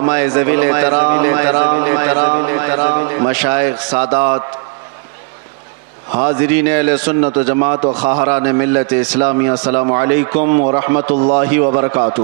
علماء ذویل احترام مشائخ سادات، حاضرین اہل سنت و جماعت و خواہران ملت اسلامیہ، السلام علیکم ورحمۃ اللہ وبرکاتہ۔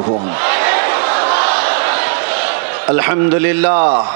الحمدللہ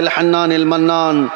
الحنان المنان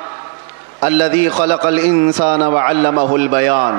الذي خلق الانسان وعلمه البيان،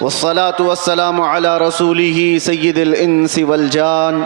والصلاة والسلام على رسوله سيد الانس والجان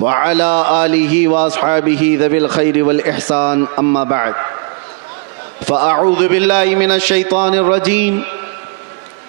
وعلى آله واصحابه ذوي الخير والاحسان، اما بعد فاعوذ بالله من الشيطان الرجيم،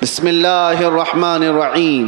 بسم الله الرحمن الرحيم۔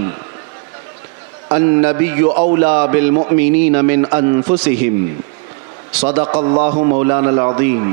النبي أولى بالمؤمنين من أنفسهم، صدق الله مولانا العظیم۔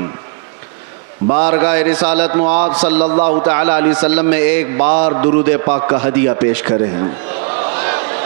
بارگاہ رسالت معاب صلی اللہ تعالی علیہ وسلم میں ایک بار درود پاک کا ہدیہ پیش کریں۔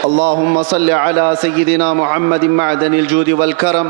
اللہم صلی علی سیدنا محمد معدن الجود والکرم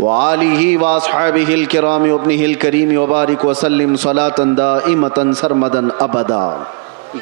وآلہ واصحابہ الکرام وابنہ الکریم وبارک وسلم صلاة دائمتا سرمدا ابدا۔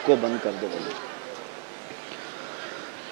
کو بند کر دو۔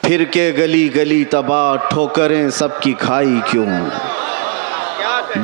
پھر کے گلی گلی تباہ ٹھوکریں سب کی کھائی کیوں،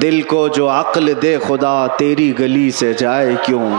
دل کو جو عقل دے خدا تیری گلی سے جائے کیوں۔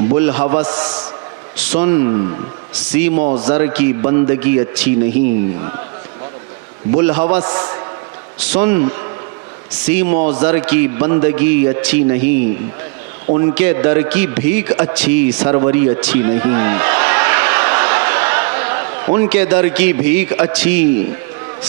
بلحوث سن سیم و زر کی بندگی اچھی نہیں، بلحوث سن سیم و زر کی بندگی اچھی نہیں، ان کے در کی بھیک اچھی سروری اچھی نہیں، ان کے در کی بھیک اچھی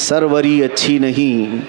سروری اچھی نہیں۔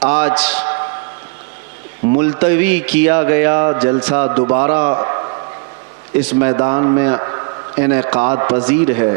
آج ملتوی کیا گیا جلسہ دوبارہ اس میدان میں انعقاد پذیر ہے۔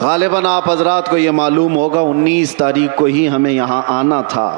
غالباً آپ حضرات کو یہ معلوم ہوگا 19 تاریخ کو ہی ہمیں یہاں آنا تھا۔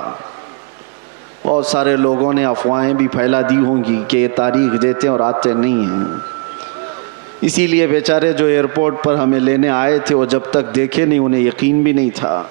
بہت سارے لوگوں نے افواہیں بھی پھیلا دی ہوں گی کہ یہ تاریخ دیتے اور آتے نہیں ہیں، اسی لیے بیچارے جو ایئرپورٹ پر ہمیں لینے آئے تھے وہ جب تک دیکھے نہیں انہیں یقین بھی نہیں تھا۔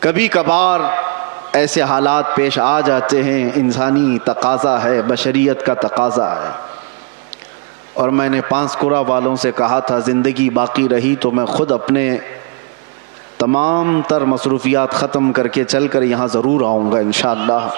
کبھی کبھار ایسے حالات پیش آ جاتے ہیں، انسانی تقاضا ہے، بشریت کا تقاضا ہے۔ اور میں نے پانسکورہ والوں سے کہا تھا زندگی باقی رہی تو میں خود اپنے تمام تر مصروفیات ختم کر کے چل کر یہاں ضرور آؤں گا انشاءاللہ۔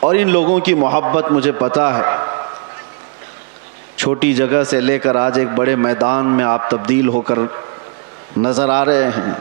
اور ان لوگوں کی محبت مجھے پتہ ہے، چھوٹی جگہ سے لے کر آج ایک بڑے میدان میں آپ تبدیل ہو کر نظر آ رہے ہیں۔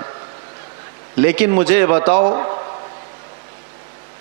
لیکن مجھے بتاؤ،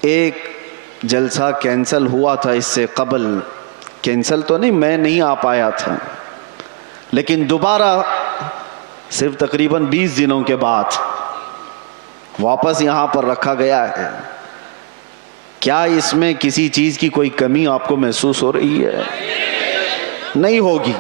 ایک جلسہ کینسل ہوا تھا اس سے قبل، کینسل تو نہیں، میں نہیں آ پایا تھا، لیکن دوبارہ صرف تقریباً 20 دنوں کے بعد واپس یہاں پر رکھا گیا ہے۔ کیا اس میں کسی چیز کی کوئی کمی آپ کو محسوس ہو رہی ہے؟ نہیں ہوگی،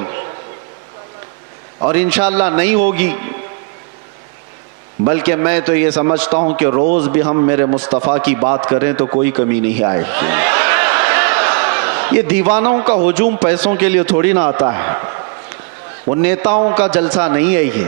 اور انشاءاللہ نہیں ہوگی، بلکہ میں تو یہ سمجھتا ہوں کہ روز بھی ہم میرے مصطفیٰ کی بات کریں تو کوئی کمی نہیں آئے گی۔ یہ دیوانوں کا ہجوم پیسوں کے لیے تھوڑی نہ آتا ہے، وہ نیتاؤں کا جلسہ نہیں ہے، یہ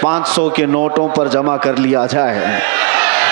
500 کے نوٹوں پر جمع کر لیا جائے۔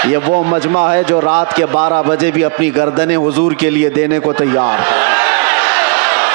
یہ وہ مجمع ہے جو رات کے 12 بجے بھی اپنی گردنیں حضور کے لیے دینے کو تیار ہے۔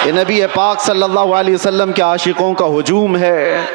یہ نبی پاک صلی اللہ علیہ وسلم کے عاشقوں کا ہجوم ہے،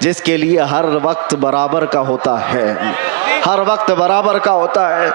جس کے لیے ہر وقت برابر کا ہوتا ہے، ہر وقت برابر کا ہوتا ہے۔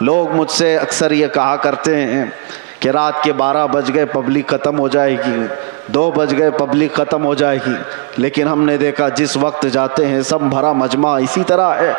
لوگ مجھ سے اکثر یہ کہا کرتے ہیں کہ رات کے 12 بج گئے پبلک ختم ہو جائے گی، 2 بج گئے پبلک ختم ہو جائے گی، لیکن ہم نے دیکھا جس وقت جاتے ہیں سب بھرا مجمع اسی طرح ہے۔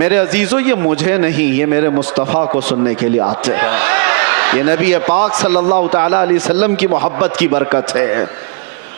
میرے عزیزو، یہ مجھے نہیں، یہ میرے مصطفیٰ کو سننے کے لیے آتے ہیں۔ یہ نبی پاک صلی اللہ تعالی علیہ وسلم کی محبت کی برکت ہے،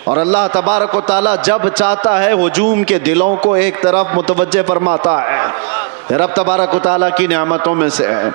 اور اللہ تبارک و تعالیٰ جب چاہتا ہے ہجوم کے دلوں کو ایک طرف متوجہ فرماتا ہے، رب تبارک و تعالیٰ کی نعمتوں میں سے ہے۔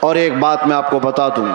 اور ایک بات میں آپ کو بتا دوں،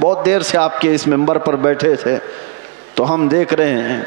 بہت دیر سے آپ کے اس ممبر پر بیٹھے تھے تو ہم دیکھ رہے ہیں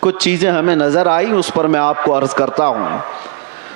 کچھ چیزیں ہمیں نظر آئی، اس پر میں آپ کو عرض کرتا ہوں۔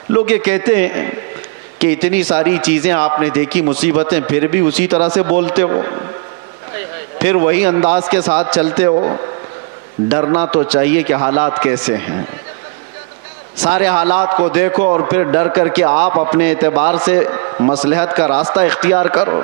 لوگ یہ کہتے ہیں کہ اتنی ساری چیزیں آپ نے دیکھی، مصیبتیں، پھر بھی اسی طرح سے بولتے ہو، پھر وہی انداز کے ساتھ چلتے ہو۔ ڈرنا تو چاہیے کہ حالات کیسے ہیں، سارے حالات کو دیکھو اور پھر ڈر کر کے آپ اپنے اعتبار سے مصلحت کا راستہ اختیار کرو۔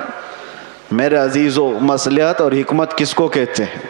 میرے عزیزو، مصلحت اور حکمت کس کو کہتے ہیں؟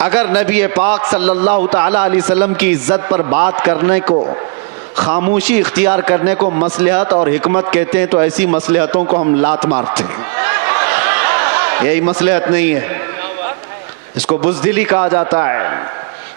اگر نبی پاک صلی اللہ تعالی علیہ وسلم کی عزت پر بات کرنے کو، خاموشی اختیار کرنے کو مصلحت اور حکمت کہتے ہیں، تو ایسی مصلحتوں کو ہم لات مارتے ہیں۔ یہی مصلحت نہیں ہے، اس کو بزدلی کہا جاتا ہے،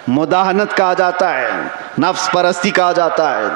مداہنت کہا جاتا ہے، نفس پرستی کہا جاتا ہے۔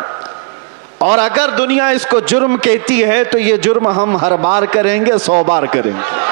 اور اگر دنیا اس کو جرم کہتی ہے تو یہ جرم ہم ہر بار کریں گے، 100 بار کریں گے۔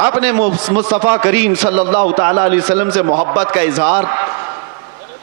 اپنے مصطفیٰ کریم صلی اللہ تعالی علیہ وسلم سے محبت کا اظہار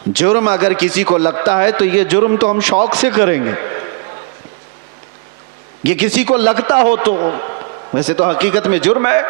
جرم اگر کسی کو لگتا ہے تو یہ جرم تو ہم شوق سے کریں گے۔ یہ کسی کو لگتا ہو تو ویسے تو حقیقت میں جرم ہے،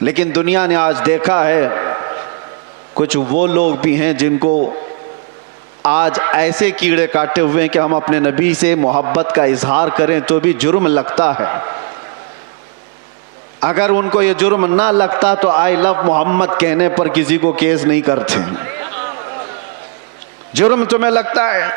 لیکن دنیا نے آج دیکھا ہے کچھ وہ لوگ بھی ہیں جن کو آج ایسے کیڑے کاٹے ہوئے ہیں کہ ہم اپنے نبی سے محبت کا اظہار کریں تو بھی جرم لگتا ہے۔ اگر ان کو یہ جرم نہ لگتا تو آئی لو محمد کہنے پر کسی کو کیس نہیں کرتے۔ جرم تمہیں لگتا ہے،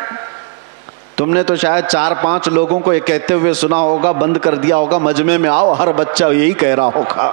تم نے تو شاید 4-5 لوگوں کو یہ کہتے ہوئے سنا ہوگا، بند کر دیا ہوگا، مجمع میں آؤ، ہر بچہ یہی کہہ رہا ہوگا،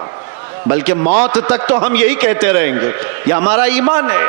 بلکہ موت تک تو ہم یہی کہتے رہیں گے، یہ ہمارا ایمان ہے۔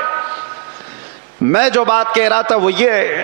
میں جو بات کہہ رہا تھا وہ یہ ہے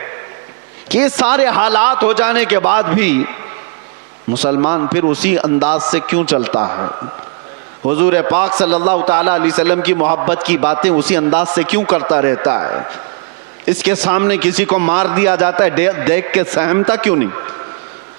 کہ یہ سارے حالات ہو جانے کے بعد بھی مسلمان پھر اسی انداز سے کیوں چلتا ہے؟ حضور پاک صلی اللہ تعالی علیہ وسلم کی محبت کی باتیں اسی انداز سے کیوں کرتا رہتا ہے؟ اس کے سامنے کسی کو مار دیا جاتا ہے، دیکھ کے سہمتا کیوں نہیں؟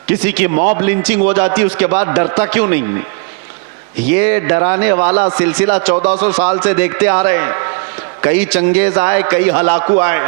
کسی کی موب لنچنگ ہو جاتی ہے، اس کے بعد ڈرتا کیوں نہیں؟ یہ ڈرانے والا سلسلہ 1400 سال سے دیکھتے آ رہے ہیں۔ کئی چنگیز آئے، کئی ہلاکو آئے،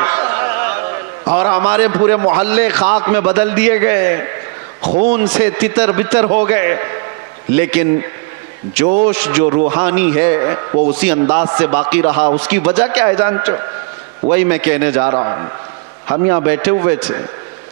اور ہمارے پورے محلے خاک میں بدل دیے گئے، خون سے تتر بتر ہو گئے، لیکن جوش جو روحانی ہے وہ اسی انداز سے باقی رہا۔ اس کی وجہ کیا ہے جانتے ہو؟ وہی میں کہنے جا رہا ہوں۔ ہم یہاں بیٹھے ہوئے تھے،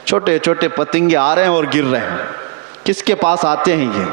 چھوٹے چھوٹے پتنگے آ رہے ہیں اور گر رہے ہیں۔ کس کے پاس آتے ہیں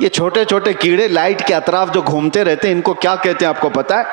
یہ چھوٹے چھوٹے کیڑے لائٹ کے اطراف جو گھومتے رہتے ہیں، ان کو کیا کہتے ہیں آپ کو پتا ہے؟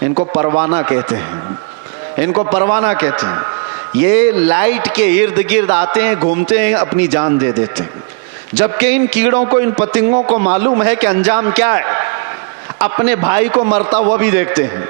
ان کو پروانہ کہتے ہیں، ان کو پروانہ کہتے ہیں۔ یہ لائٹ کے ارد گرد آتے ہیں، گھومتے ہیں، اپنی جان دے دیتے ہیں، جبکہ ان کیڑوں کو، ان پتنگوں کو معلوم ہے کہ انجام کیا ہے۔ اپنے بھائی کو مرتا ہوا بھی دیکھتے ہیں۔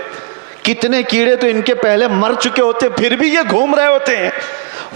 کتنے کیڑے تو ان کے پہلے مر چکے ہوتے، پھر بھی یہ گھوم رہے ہوتے ہیں۔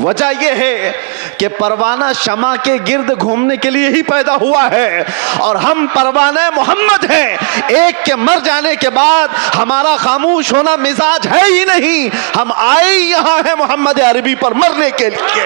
وجہ یہ ہے کہ پروانہ شمع کے گرد گھومنے کے لیے ہی پیدا ہوا ہے، اور ہم پروانہ محمد ہیں۔ ایک کے مر جانے کے بعد ہمارا خاموش ہونا مزاج ہے ہی نہیں، ہم آئے یہاں ہیں محمد عربی پر مرنے کے لیے۔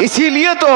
اسی لیے تو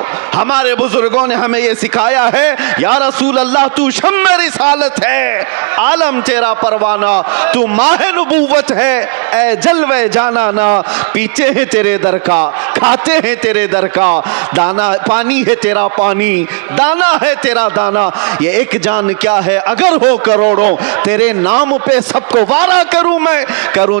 ہمارے بزرگوں نے ہمیں یہ سکھایا ہے، یا رسول اللہ تو شمع رسالت ہے، عالم تیرا پروانہ، تو ماہ نبوت ہے، اے جلوے جانانا، پیتے ہیں تیرے در کا، کھاتے ہیں تیرے در کا، دانا پانی ہے تیرا پانی، دانا ہے تیرا دانا۔ یہ ایک جان کیا ہے اگر ہو کروڑوں، تیرے نام پہ سب کو وارا کروں میں، کروں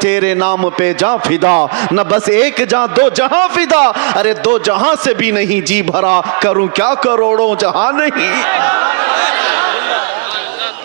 تیرے نام پہ جاں فدا، نہ بس ایک جاں 2 جہاں فدا، ارے 2 جہاں سے بھی نہیں جی بھرا، کروں کیا کروڑوں جہاں نہیں۔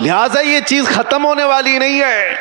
لہٰذا یہ چیز ختم ہونے والی نہیں ہے۔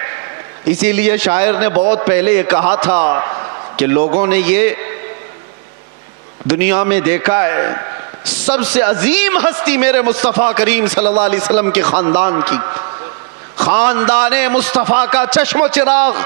اسی لیے شاعر نے بہت پہلے یہ کہا تھا کہ لوگوں نے یہ دنیا میں دیکھا ہے، سب سے عظیم ہستی میرے مصطفیٰ کریم صلی اللہ علیہ وسلم کے خاندان کی، خاندان مصطفیٰ کا چشم و چراغ،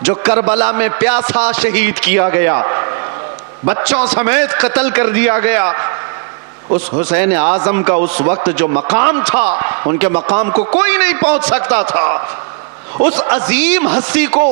جو کربلا میں پیاسا شہید کیا گیا، بچوں سمیت قتل کر دیا گیا۔ اس حسین اعظم کا اس وقت جو مقام تھا، ان کے مقام کو کوئی نہیں پہنچ سکتا تھا۔ اس عظیم ہستی کو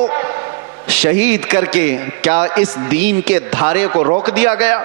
شہید کر کے کیا اس دین کے دھارے کو روک دیا گیا؟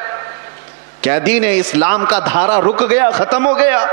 کیا دین اسلام کا دھارا رک گیا، ختم ہو گیا؟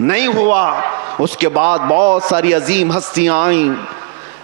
نہیں ہوا۔ اس کے بعد بہت ساری عظیم ہستیاں آئیں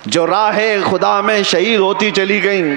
جو راہ خدا میں شہید ہوتی چلی گئیں۔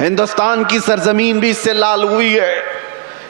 ہندوستان کی سرزمین بھی اس سے لال ہوئی ہے۔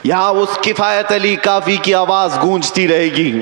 یہاں اس کفایت علی کافی کی آواز گونجتی رہے گی،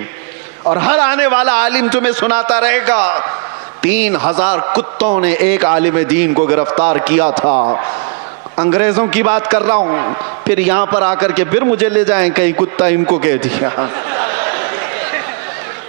اور ہر آنے والا عالم تمہیں سناتا رہے گا 3000 کتوں نے ایک عالم دین کو گرفتار کیا تھا۔ انگریزوں کی بات کر رہا ہوں، پھر یہاں پر آ کر کے پھر مجھے لے جائیں کہیں کتا ان کو کہہ دیا۔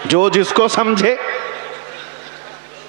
جو جس کو سمجھے،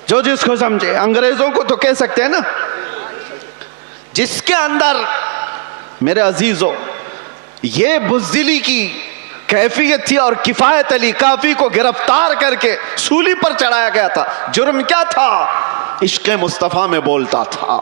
جو جس کو سمجھے، انگریزوں کو تو کہہ سکتے ہیں نا۔ جس کے اندر میرے عزیزوں یہ بزدلی کی کیفیت تھی. اور کفایت علی کافی کو گرفتار کر کے سولی پر چڑھایا گیا تھا. جرم کیا تھا؟ عشق مصطفیٰ میں بولتا تھا,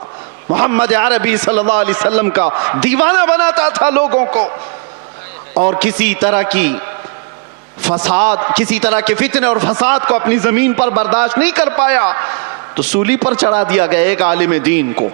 محمد عربی صلی اللہ علیہ وسلم کا دیوانہ بناتا تھا لوگوں کو, اور کسی طرح کی فساد, کسی طرح کے فتنے اور فساد کو اپنی زمین پر برداشت نہیں کر پایا تو سولی پر چڑھا دیا گیا ایک عالم دین کو.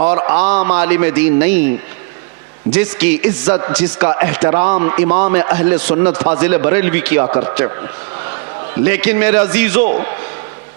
اور عام عالم دین نہیں, جس کی عزت, جس کا احترام امام اہل سنت فاضل بریلوی کیا کرتے ہو. لیکن میرے عزیزو,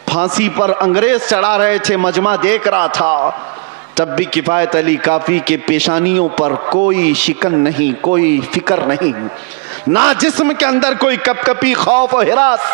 پھانسی پر انگریز چڑھا رہے تھے, مجمع دیکھ رہا تھا, تب بھی کفایت علی کافی کے پیشانیوں پر کوئی شکن نہیں, کوئی فکر نہیں, نہ جسم کے اندر کوئی کپ کپی خوف و ہراس,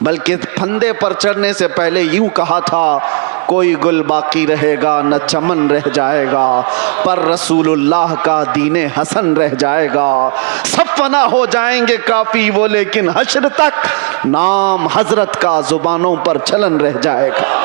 بلکہ پھندے پر چڑھنے سے پہلے یوں کہا تھا, کوئی گل باقی رہے گا نہ چمن رہ جائے گا, پر رسول اللہ کا دین حسن رہ جائے گا. سب فنا ہو جائیں گے کافی وہ, لیکن حشر تک نام حضرت کا زبانوں پر چلن رہ جائے گا.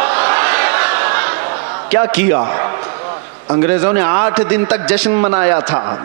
کیا کیا انگریزوں نے؟ 8 دن تک جشن منایا تھا.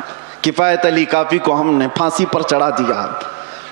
کفایت علی کافی کو ہم نے پھانسی پر چڑھا دیا.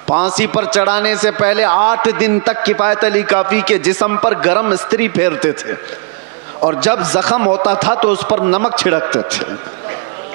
پھانسی پر چڑھانے سے پہلے 8 دن تک کفایت علی کافی کے جسم پر گرم استری پھیرتے تھے, اور جب زخم ہوتا تھا تو اس پر نمک چھڑکتے تھے.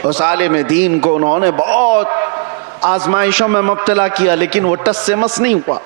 اس عالم دین کو انہوں نے بہت آزمائشوں میں مبتلا کیا, لیکن وہ ٹس سے مس نہیں ہوا.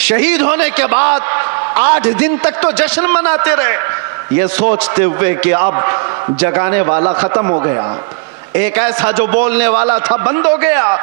شہید ہونے کے بعد 8 دن تک تو جشن مناتے رہے, یہ سوچتے ہوئے کہ اب جگانے والا ختم ہو گیا, ایک ایسا جو بولنے والا تھا بند ہو گیا.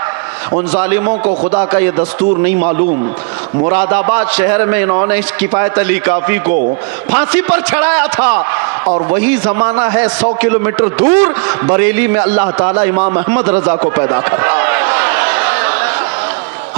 ان ظالموں کو خدا کا یہ دستور نہیں معلوم. مراد آباد شہر میں انہوں نے کفایت علی کافی کو پھانسی پر چڑھایا تھا, اور وہی زمانہ ہے 100 کلومیٹر دور بریلی میں اللہ تعالیٰ امام احمد رضا کو پیدا کر رہا ہے.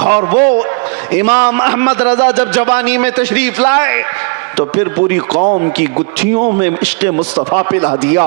اور وہ امام احمد رضا جب جوانی میں تشریف لائے تو پھر پوری قوم کی گتھیوں میں عشق مصطفیٰ پلا دیا.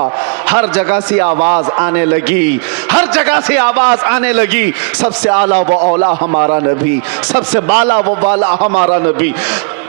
ہر جگہ سے آواز آنے لگی, ہر جگہ سے آواز آنے لگی, سب سے اعلیٰ و اولا ہمارا نبی, سب سے بالا و بالا ہمارا نبی.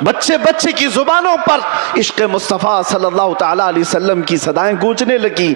بچے بچے کی زبانوں پر عشق مصطفیٰ صلی اللہ تعالیٰ علیہ وسلم کی صدائیں گونجنے لگی.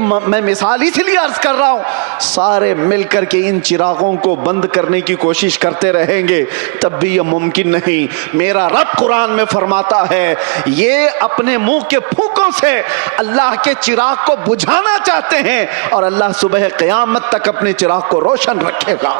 میں مثال اس لیے عرض کر رہا ہوں, سارے مل کر کے ان چراغوں کو بند کرنے کی کوشش کرتے رہیں گے تب بھی یہ ممکن نہیں. میرا رب قرآن میں فرماتا ہے, یہ اپنے منہ کے پھونکوں سے اللہ کے چراغ کو بجھانا چاہتے ہیں, اور اللہ صبح قیامت تک اپنے چراغ کو روشن رکھے گا.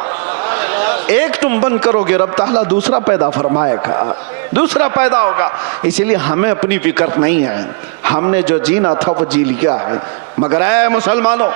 ایک تم بند کرو گے, رب تعالیٰ دوسرا پیدا فرمائے گا, دوسرا پیدا ہوگا. اسی لیے ہمیں اپنی فکر نہیں ہے, ہم نے جو جینا تھا وہ جی لیا ہے. مگر اے مسلمانوں,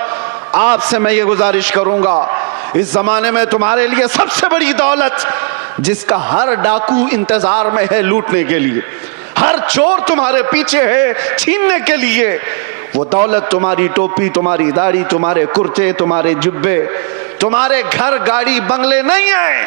آپ سے میں یہ گزارش کروں گا, اس زمانے میں تمہارے لیے سب سے بڑی دولت جس کا ہر ڈاکو انتظار میں ہے لوٹنے کے لیے, ہر چور تمہارے پیچھے ہے چھیننے کے لیے, وہ دولت تمہاری ٹوپی, تمہاری داڑھی, تمہارے کرتے, تمہارے جبے, تمہارے گھر گاڑی بنگلے نہیں ہیں.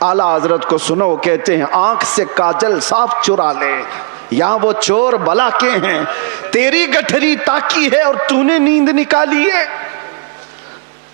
اعلیٰ حضرت کو سنو, کہتے ہیں آنکھ سے کاجل صاف چرا لے, یہاں وہ چور بلا کے ہیں, تیری گٹھری تاکی ہے اور تو نے نیند نکالی ہے.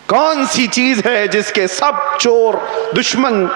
کون سی چیز ہے جس کے سب چور دشمن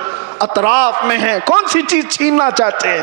اطراف میں ہیں, کون سی چیز چھیننا چاہتے ہیں؟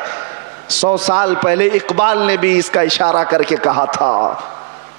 100 سال پہلے اقبال نے بھی اس کا اشارہ کر کے کہا تھا.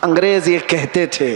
انگریز یہ کہتے تھے,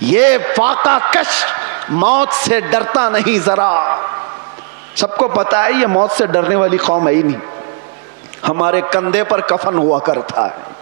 یہ فاقہ کش موت سے ڈرتا نہیں ذرا. سب کو پتا ہے یہ موت سے ڈرنے والی قوم ہے ہی نہیں. ہمارے کندھے پر کفن ہوا کرتا ہے.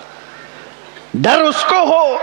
ڈر اس کو ہو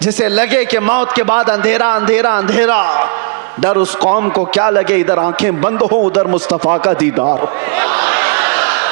جسے لگے کہ موت کے بعد اندھیرا اندھیرا اندھیرا. ڈر اس قوم کو کیا لگے ادھر آنکھیں بند ہو ادھر مصطفیٰ کا دیدار ہو.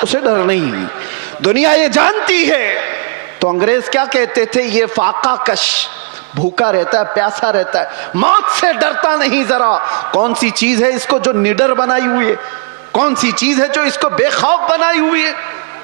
اسے ڈر نہیں, دنیا یہ جانتی ہے. تو انگریز کیا کہتے تھے, یہ فاقہ کش بھوکا رہتا ہے, پیاسا رہتا ہے, موت سے ڈرتا نہیں ذرا. کون سی چیز ہے اس کو جو نڈر بنائی ہوئی ہے, کون سی چیز ہے جو اس کو بے خوف بنائی ہوئی ہے؟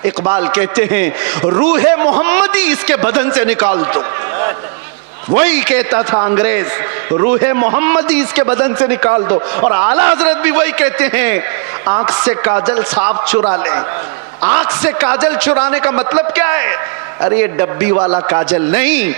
اقبال کہتے ہیں روح محمدی اس کے بدن سے نکال دو. وہی کہتا تھا انگریز, روح محمدی اس کے بدن سے نکال دو. اور اعلیٰ حضرت بھی وہی کہتے ہیں, آنکھ سے کاجل صاف چرا لیں. آنکھ سے کاجل چرانے کا مطلب کیا ہے؟ ارے یہ ڈبی والا کاجل نہیں,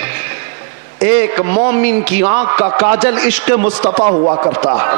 ایک مومن کی آنکھ کا کاجل عشق مصطفیٰ ہوا کرتا ہے.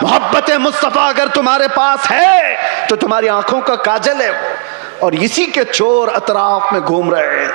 محبت مصطفیٰ اگر تمہارے پاس ہے تو تمہاری آنکھوں کا کاجل ہے وہ. اور اسی کے چور اطراف میں گھوم رہے ہیں,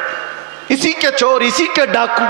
اسی کے چور, اسی کے ڈاکو.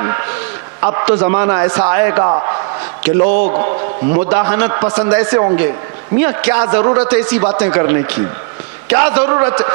اب تو زمانہ ایسا آئے گا کہ لوگ مداہنت پسند ایسے ہوں گے، میاں کیا ضرورت ہے ایسی باتیں کرنے کی، کیا ضرورت ہے؟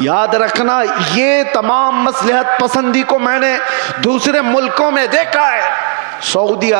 یاد رکھنا یہ تمام مصلحت پسندی کو میں نے دوسرے ملکوں میں دیکھا ہے. سعودی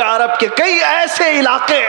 عرب کے کئی ایسے علاقے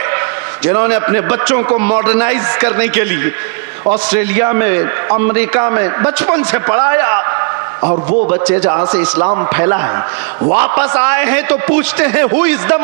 جنہوں نے اپنے بچوں کو ماڈرنائز کرنے کے لیے آسٹریلیا میں، امریکہ میں بچپن سے پڑھایا، اور وہ بچے جہاں سے اسلام پھیلا ہے واپس آئے ہیں تو پوچھتے ہیں ہو از دا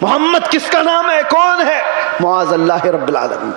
محمد کس کا نام ہے، کون ہے؟ معاذ اللہ رب العالمین.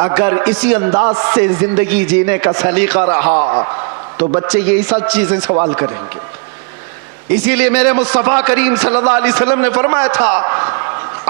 اگر اسی انداز سے زندگی جینے کا سلیقہ رہا تو بچے یہی سب چیزیں سوال کریں گے. اسی لیے میرے مصطفیٰ کریم صلی اللہ علیہ وسلم نے فرمایا تھا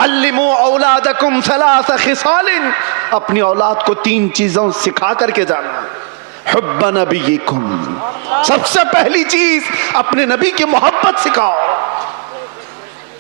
علموا اولادکم ثلاث خصال، اپنی اولاد کو 3 چیزوں سکھا کر کے جانا. حب نبیکم، سب سے پہلی چیز اپنے نبی کی محبت سکھاؤ،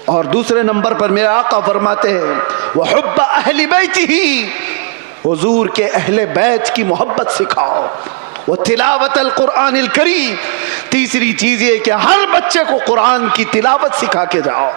اور دوسرے نمبر پر میرے آقا فرماتے ہیں وحب اہل بیتہ، حضور کے اہل بیت کی محبت سکھاؤ. وتلاوت القرآن الکریم، تیسری چیز یہ کہ ہر بچے کو قرآن کی تلاوت سکھا کے جاؤ.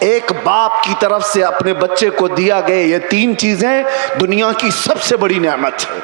ایک باپ کی طرف سے اپنے بچے کو دیا گئے یہ 3 چیزیں دنیا کی سب سے بڑی نعمت ہے،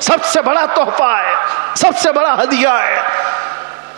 سب سے بڑا تحفہ ہے، سب سے بڑا ہدیہ ہے.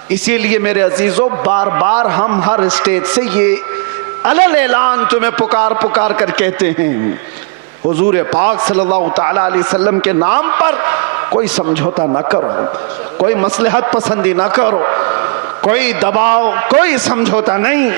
اسی لیے میرے عزیزوں بار بار ہم ہر اسٹیج سے یہ علل اعلان تمہیں پکار کر کہتے ہیں حضور پاک صلی اللہ تعالی علیہ وسلم کے نام پر کوئی سمجھوتا نہ کرو، کوئی مصلحت پسندی نہ کرو، کوئی دباؤ، کوئی سمجھوتا نہیں.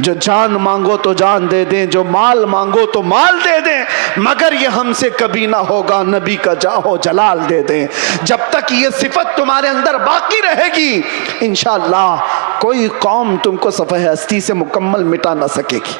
جو جان مانگو تو جان دے دیں، جو مال مانگو تو مال دے دیں، مگر یہ ہم سے کبھی نہ ہوگا نبی کا جاہو جلال دے دیں. جب تک یہ صفت تمہارے اندر باقی رہے گی انشاءاللہ کوئی قوم تم کو صفحہ ہستی سے مکمل مٹا نہ سکے گی،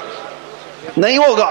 نہیں ہوگا.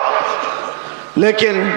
لیکن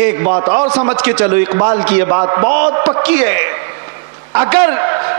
ایک بات اور سمجھ کے چلو، اقبال کی یہ بات بہت پکی ہے، اگر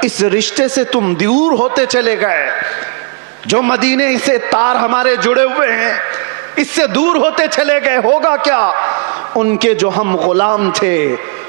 اس رشتے سے تم دور ہوتے چلے گئے، جو مدینے سے تار ہمارے جڑے ہوئے ہیں اس سے دور ہوتے چلے گئے، ہوگا کیا؟ ان کے جو ہم غلام تھے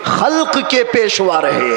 خلق کے پیشوا رہے.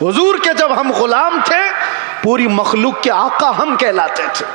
حضور کے جب ہم غلام تھے پوری مخلوق کے آقا ہم کہلاتے تھے،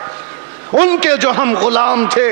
ان کے جو ہم غلام تھے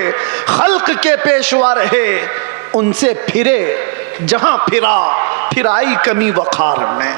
خلق کے پیشوا رہے. ان سے پھرے جہاں پھرائی کمی وقار میں،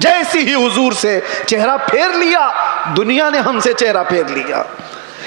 جیسی ہی حضور سے چہرہ پھیر لیا دنیا نے ہم سے چہرہ پھیر لیا،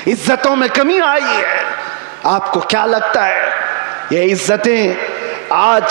عزتوں میں کمی آئی ہے. آپ کو کیا لگتا ہے یہ عزتیں آج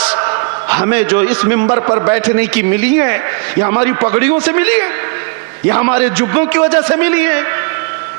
ہمیں جو اس منبر پر بیٹھنے کی ملی ہیں یہ ہماری پگڑیوں سے ملی ہیں، یہ ہمارے جبوں کی وجہ سے ملی ہیں؟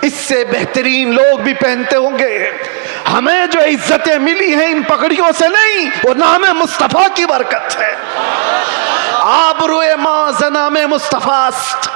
اس سے بہترین لوگ بھی پہنتے ہوں گے. ہمیں جو عزتیں ملی ہیں ان پگڑیوں سے نہیں، وہ نام مصطفیٰ کی برکت ہے. آبروئے ماں زنام مصطفیٰ است،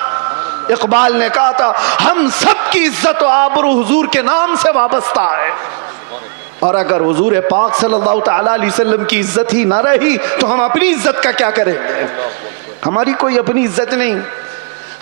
اقبال نے کہا تھا ہم سب کی عزت و آبرو حضور کے نام سے وابستہ ہے. اور اگر حضور پاک صلی اللہ تعالی علیہ وسلم کی عزت ہی نہ رہی تو ہم اپنی عزت کا کیا کریں گے؟ ہماری کوئی اپنی عزت نہیں.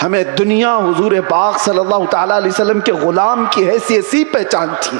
ہمیں دنیا حضور پاک صلی اللہ تعالی علیہ وسلم کے غلام کی حیثیت سی پہچان تھی،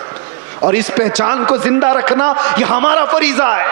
اور اس پہچان کو زندہ رکھنا یہ ہمارا فریضہ ہے.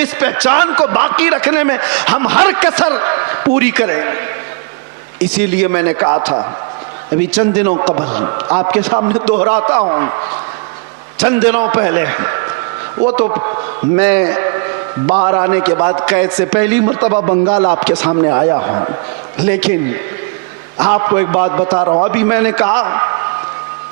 اس پہچان کو باقی رکھنے میں ہم ہر کسر پوری کریں. اسی لیے میں نے کہا تھا ابھی چند دنوں قبل آپ کے سامنے دہراتا ہوں، چند دنوں پہلے، وہ تو میں باہر آنے کے بعد قید سے پہلی مرتبہ بنگال آپ کے سامنے آیا ہوں، لیکن آپ کو ایک بات بتا رہا ہوں. ابھی میں نے کہا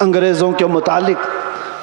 انگریزوں کے متعلق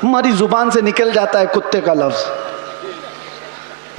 ہماری زبان سے نکل جاتا ہے کتے کا لفظ،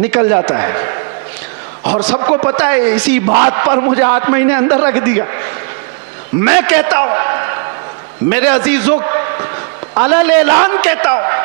نکل جاتا ہے، اور سب کو پتا ہے. اسی بات پر مجھے 8 مہینے اندر رکھ دیا. میں کہتا ہوں میرے عزیزوں، علل اعلان کہتا ہوں،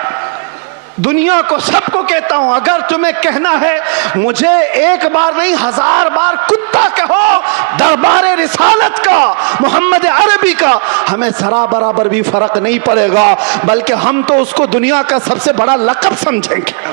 دنیا کو سب کو کہتا ہوں، اگر تمہیں کہنا ہے مجھے 1 بار نہیں 1000 بار کتا کہو دربار رسالت کا، محمد عربی کا، ہمیں ذرا برابر بھی فرق نہیں پڑے گا، بلکہ ہم تو اس کو دنیا کا سب سے بڑا لقب سمجھیں گے،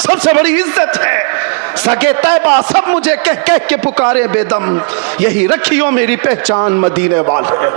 سب سے بڑی عزت ہے. سگے طیبہ سب مجھے کہہ کہہ کے پکارے بے دم، یہی رکھیو میری پہچان مدینے والے،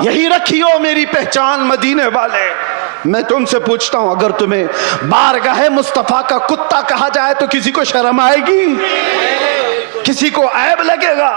یہی رکھیو میری پہچان مدینے والے. میں تم سے پوچھتا ہوں اگر تمہیں بارگاہ مصطفیٰ کا کتا کہا جائے تو کسی کو شرم آئے گی؟ کسی کو عیب لگے گا؟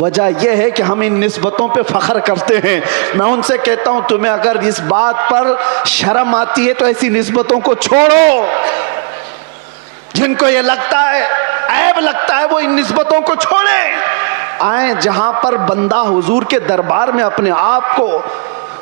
وجہ یہ ہے کہ ہم ان نسبتوں پہ فخر کرتے ہیں. میں ان سے کہتا ہوں تمہیں اگر اس بات پر شرم آتی ہے تو ایسی نسبتوں کو چھوڑو. جن کو یہ لگتا ہے عیب لگتا ہے وہ ان نسبتوں کو چھوڑیں. آئیں جہاں پر بندہ حضور کے دربار میں اپنے آپ کو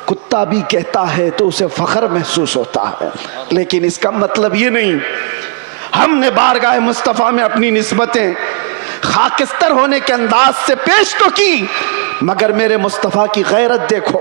کتا بھی کہتا ہے تو اسے فخر محسوس ہوتا ہے. لیکن اس کا مطلب یہ نہیں. ہم نے بارگاہ مصطفیٰ میں اپنی نسبتیں خاکستر ہونے کے انداز سے پیش تو کی, مگر میرے مصطفیٰ کی غیرت دیکھو.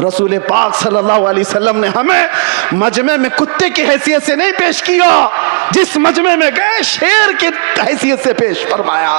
رسول پاک صلی اللہ علیہ وسلم نے ہمیں مجمع میں کتے کی حیثیت سے نہیں پیش کیا, جس مجمع میں گئے شیر کی حیثیت سے پیش فرمایا.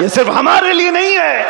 یہ صرف ہمارے لیے نہیں ہے,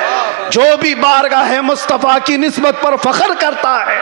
جو بھی بارگاہ مصطفیٰ کی نسبت پر فخر کرتا ہے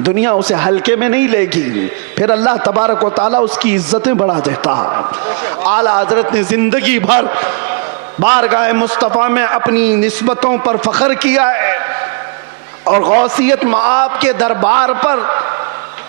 دنیا اسے ہلکے میں نہیں لے گی, پھر اللہ تبارک و تعالیٰ اس کی عزتیں بڑھا دیتا ہے. اعلیٰ حضرت نے زندگی بھر بارگاہ مصطفیٰ میں اپنی نسبتوں پر فخر کیا ہے, اور غوثیت مآب کے دربار پر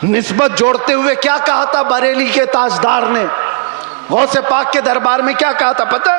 نسبت جوڑتے ہوئے کیا کہا تھا بریلی کے تاجدار نے؟ غوث پاک کے دربار میں کیا کہا تھا پتہ؟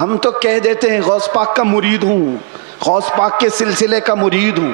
ہم تو کہہ دیتے ہیں غوث پاک کا مرید ہوں, غوث پاک کے سلسلے کا مرید ہوں.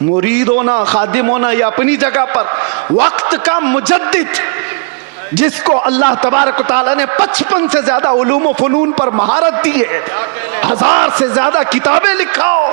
مرید ہونا, خادم ہونا یہ اپنی جگہ پر, وقت کا مجدد جس کو اللہ تبارک و تعالیٰ نے 55 سے زیادہ علوم و فنون پر مہارت دی ہے, 1000 سے زیادہ کتابیں لکھا ہو,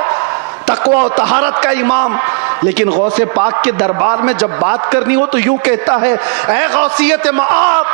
تقوی و طہارت کا امام, لیکن غوث پاک کے دربار میں جب بات کرنی ہو تو یوں کہتا ہے اے غوثیت مآب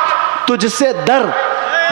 تجھ سے در,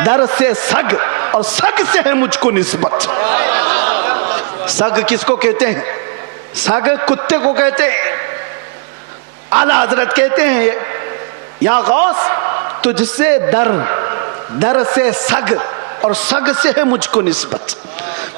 در سے سگ, اور سگ سے ہے مجھ کو نسبت. سگ کس کو کہتے ہیں؟ سگ کتے کو کہتے ہیں. اعلیٰ حضرت کہتے ہیں یا غوث تجھ سے در, در سے سگ, اور سگ سے ہے مجھ کو نسبت.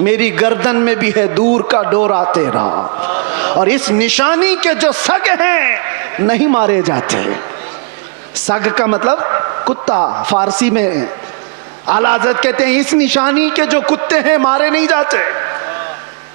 میری گردن میں بھی ہے دور کا ڈورا تیرا, اور اس نشانی کے جو سگ ہیں نہیں مارے جاتے. سگ کا مطلب کتا فارسی میں. اعلیٰ حضرت کہتے ہیں اس نشانی کے جو کتے ہیں مارے نہیں جاتے.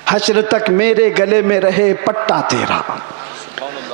حشر تک میرے گلے میں رہے پٹا تیرا.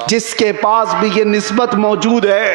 جس کے پاس بھی یہ نسبت موجود ہے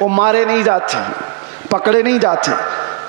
وہ مارے نہیں جاتے, پکڑے نہیں جاتے.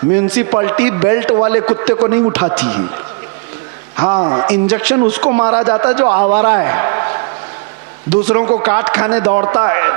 میونسپلٹی بیلٹ والے کتے کو نہیں اٹھاتی, ہاں انجیکشن اس کو مارا جاتا ہے جو آوارہ ہے, دوسروں کو کاٹ کھانے دوڑتا ہے.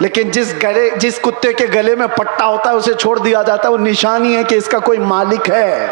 لیکن جس کتے کے گلے میں پٹا ہوتا ہے اسے چھوڑ دیا جاتا ہے. وہ نشانی ہے کہ اس کا کوئی مالک ہے,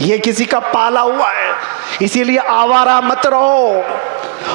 یہ کسی کا پالا ہوا ہے. اسی لیے آوارہ مت رہو,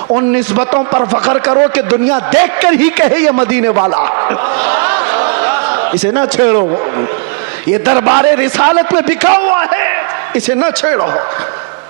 ان نسبتوں پر فخر کرو کہ دنیا دیکھ کر ہی کہے یہ مدینے والا. اسے نہ چھیڑو, یہ دربار رسالت میں بکھا ہوا ہے, اسے نہ چھیڑو.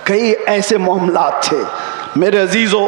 کئی ایسے معاملات تھے میرے عزیزو.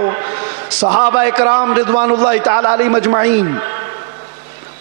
صحابہ اکرام رضوان اللہ تعالی علیہ مجمعین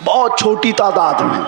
بہت چھوٹی تعداد میں.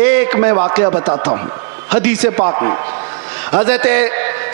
ایک میں واقعہ بتاتا ہوں حدیث پاک میں. حضرت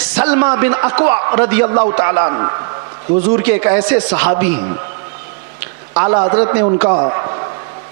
سلمہ بن اکوع رضی اللہ تعالیٰ عنہ حضور کے ایک ایسے صحابی ہیں, اعلیٰ حضرت نے ان کا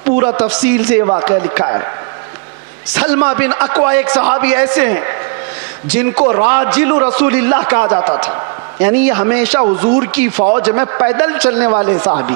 پورا تفصیل سے یہ واقعہ لکھا ہے. سلمہ بن اکوع ایک صحابی ایسے ہیں جن کو راجل رسول اللہ کہا جاتا تھا, یعنی یہ ہمیشہ حضور کی فوج میں پیدل چلنے والے صحابی,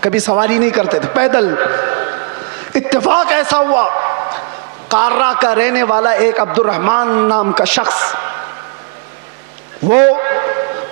کبھی سواری نہیں کرتے تھے, پیدل. اتفاق ایسا ہوا قارہ کا رہنے والا ایک عبد الرحمن نام کا شخص, وہ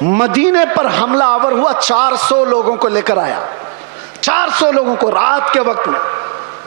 مدینے پر حملہ آور ہوا, 400 لوگوں کو لے کر آیا. 400 لوگوں کو رات کے وقت میں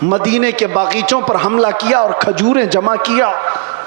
مدینے کے باغیچوں پر حملہ کیا اور کھجوریں جمع کیا.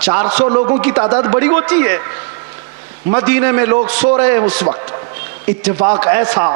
400 لوگوں کی تعداد بڑی ہوتی ہے. مدینے میں لوگ سو رہے ہیں اس وقت. اتفاق ایسا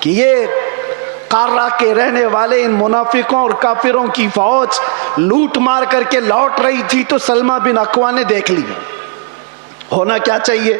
کہ یہ قارہ کے رہنے والے ان منافقوں اور کافروں کی فوج لوٹ مار کر کے لوٹ رہی تھی تو سلمہ بن اکوع نے دیکھ لی. ہونا کیا چاہیے,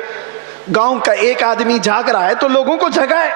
گاؤں کا ایک آدمی جاگ رہا ہے تو لوگوں کو جگائے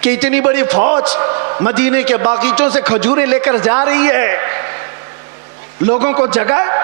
کہ اتنی بڑی فوج مدینے کے باغیچوں سے کھجوریں لے کر جا رہی ہے, لوگوں کو جگائے.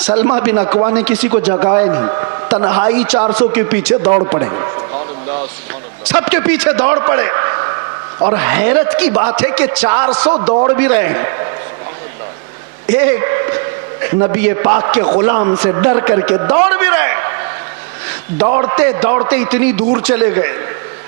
سلمہ بن اکوع نے کسی کو جگائے نہیں, تنہائی 400 کے پیچھے دوڑ پڑے, سب کے پیچھے دوڑ پڑے. اور حیرت کی بات ہے کہ 400 دوڑ بھی رہے ہیں, ایک نبی پاک کے غلام سے ڈر کر کے دوڑ بھی رہے. دوڑتے دوڑتے اتنی دور چلے گئے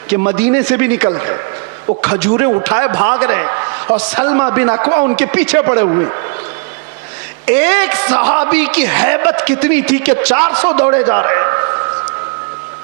کہ مدینے سے بھی نکل گئے. وہ کھجوریں اٹھائے بھاگ رہے اور سلمہ بن اکوع ان کے پیچھے پڑے ہوئے. ایک صحابی کی ہیبت کتنی تھی کہ 400 دوڑے جا رہے ہیں.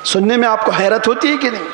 سننے میں آپ کو حیرت ہوتی ہے کہ نہیں؟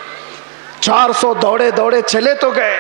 400 دوڑے چلے تو گئے.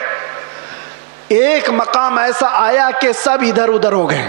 ایک مقام ایسا آیا کہ سب ادھر ادھر ہو گئے,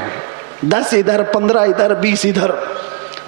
10 ادھر 15 ادھر 20 ادھر,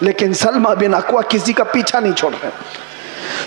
لیکن سلمہ بن اکوع کسی کا پیچھا نہیں چھوڑ رہے.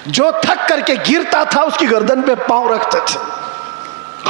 جو تھک کر کے گرتا تھا اس کی گردن پہ پاؤں رکھتے تھے,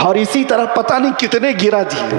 اور اسی طرح پتہ نہیں کتنے گرا دیے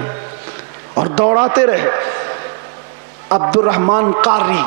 اور دوڑاتے رہے. عبد الرحمن قاری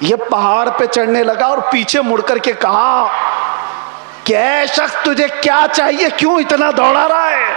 یہ پہاڑ پہ چڑھنے لگا اور پیچھے مڑ کر کے کہا کہ اے شخص تجھے کیا چاہیے, کیوں اتنا دوڑا رہا ہے؟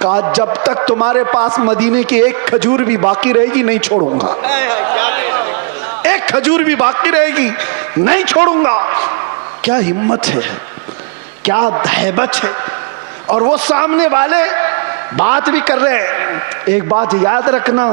کہا جب تک تمہارے پاس مدینے کی ایک کھجور بھی باقی رہے گی نہیں چھوڑوں گا, ایک کھجور بھی باقی رہے گی نہیں چھوڑوں گا. کیا ہمت ہے, کیا ہیبت ہے. اور وہ سامنے والے بات بھی کر رہے ہیں. ایک بات یاد رکھنا,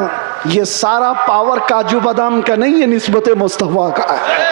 یہ سارا پاور کاجو بادام کا نہیں, یہ نسبت مصطفیٰ کا ہے,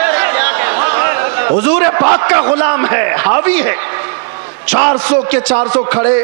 حضور پاک کا غلام ہے, حاوی ہے. 400 کے 400 کھڑے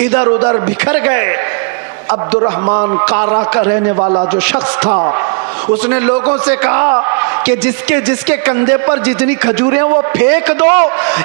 ادھر ادھر بکھر گئے. عبد الرحمن قارہ کا رہنے والا جو شخص تھا, اس نے لوگوں سے کہا کہ جس کے کندھے پر جتنی کھجوریں وہ پھینک دو,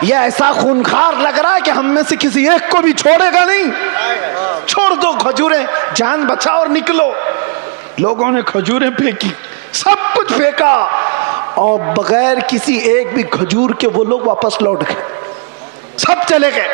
یہ ایسا خونخوار لگ رہا ہے کہ ہم میں سے کسی ایک کو بھی چھوڑے گا نہیں. چھوڑ دو کھجوریں, جان بچا اور نکلو. لوگوں نے کھجوریں پھینکی, سب کچھ پھینکا, اور بغیر کسی ایک بھی کھجور کے وہ لوگ واپس لوٹ گئے, سب چلے گئے.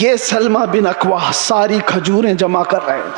یہ سلمہ بن اکوع ساری کھجوریں جمع کر رہے ہیں,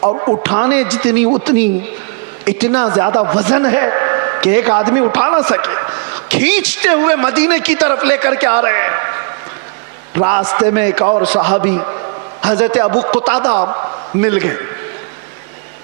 اور اٹھانے جتنی اتنی, اتنا زیادہ وزن ہے کہ ایک آدمی اٹھا نہ سکے. کھینچتے ہوئے مدینے کی طرف لے کر کے آ رہے ہیں. راستے میں ایک اور صحابی حضرت ابو قتادہ مل گئے.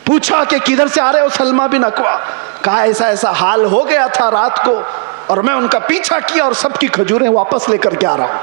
پوچھا کہ کدھر سے آ رہے ہو سلمہ بن اکوع؟ کہا ایسا ایسا حال ہو گیا تھا رات کو, اور میں ان کا پیچھا کیا اور سب کی کھجوریں واپس لے کر کے آ رہا ہوں.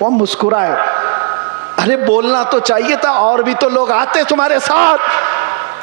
وہ مسکرائے. ارے بولنا تو چاہیے تھا, اور بھی تو لوگ آتے تمہارے ساتھ.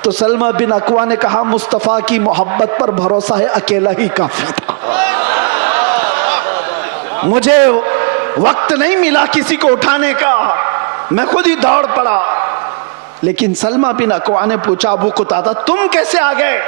تو سلمہ بن اکوع نے کہا مصطفیٰ کی محبت پر بھروسہ ہے, اکیلا ہی کافی تھا, مجھے وقت نہیں ملا کسی کو اٹھانے کا, میں خود ہی دوڑ پڑا. لیکن سلمہ بن اکوع نے پوچھا ابو قتادہ تم کیسے آ گئے؟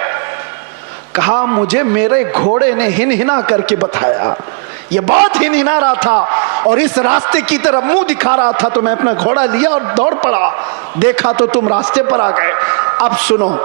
کہا مجھے میرے گھوڑے نے ہنہنا کر کے بتایا, یہ بہت ہنہنا رہا تھا اور اس راستے کی طرف منہ دکھا رہا تھا, تو میں اپنا گھوڑا لیا اور دوڑ پڑا, دیکھا تو تم راستے پر آ گئے. اب سنو,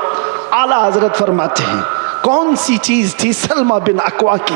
اعلیٰ حضرت فرماتے ہیں کون سی چیز تھی سلمہ بن اکوع کی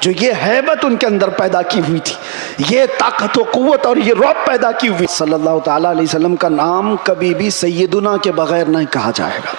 جو یہ ہیبت ان کے اندر پیدا کی ہوئی تھی, یہ طاقت و قوت اور یہ رعب پیدا کی ہوئی. صلی اللہ تعالیٰ علیہ وسلم کا نام کبھی بھی سیدنا کے بغیر نہیں کہا جائے گا.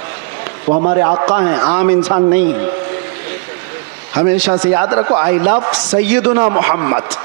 وہ ہمارے آقا ہیں, عام انسان نہیں. ہمیشہ سے یاد رکھو, آئی لو سیدنا محمد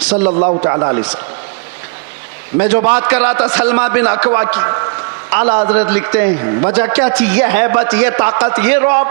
صلی اللہ تعالیٰ علیہ وسلم. میں جو بات کر رہا تھا سلمہ بن اکوع کی, اعلیٰ حضرت لکھتے ہیں وجہ کیا تھی, یہ ہیبت, یہ طاقت, یہ رعب.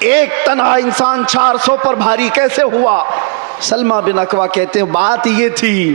ایک تنہا انسان 400 پر بھاری کیسے ہوا؟ سلمہ بن اکوع کہتے ہیں بات یہ تھی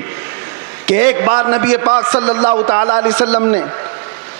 کہ ایک بار نبی پاک صلی اللہ تعالیٰ علیہ وسلم نے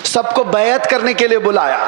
سب کو بیعت کرنے کے لیے بلایا.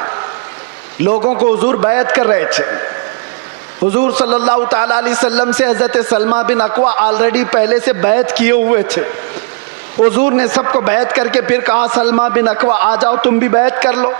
لوگوں کو حضور بیعت کر رہے تھے. حضور صلی اللہ تعالیٰ علیہ وسلم سے حضرت سلمہ بن اکوع آلریڈی پہلے سے بیعت کیے ہوئے تھے. حضور نے سب کو بیعت کر کے پھر کہا سلمہ بن اکوع آ جاؤ تم بھی بیعت کر لو.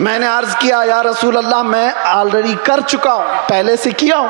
میں نے عرض کیا یا رسول اللہ میں آلریڈی کر چکا ہوں, پہلے سے کیا ہوں.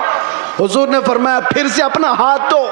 حضور نے فرمایا پھر سے اپنا ہاتھ دو.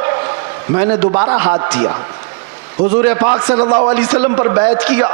میں نے دوبارہ ہاتھ دیا. حضور پاک صلی اللہ علیہ وسلم پر بیعت کیا,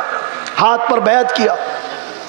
ہاتھ پر بیعت کیا.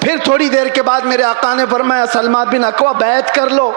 پھر تھوڑی دیر کے بعد میرے آقا نے فرمایا سلمہ بن اکوع بیعت کر لو.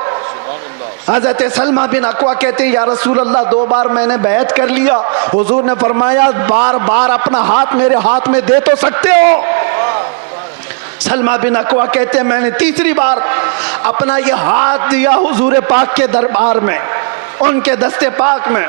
حضرت سلمہ بن اکوع کہتے ہیں یا رسول اللہ 2 بار میں نے بیعت کر لیا. حضور نے فرمایا بار بار اپنا ہاتھ میرے ہاتھ میں دے تو سکتے ہو. سلمہ بن اکوع کہتے ہیں میں نے تیسری بار اپنا یہ ہاتھ دیا حضور پاک کے دربار میں, ان کے دستے پاک میں.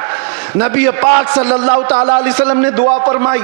نبی پاک صلی اللہ تعالیٰ علیہ وسلم نے دعا فرمائی.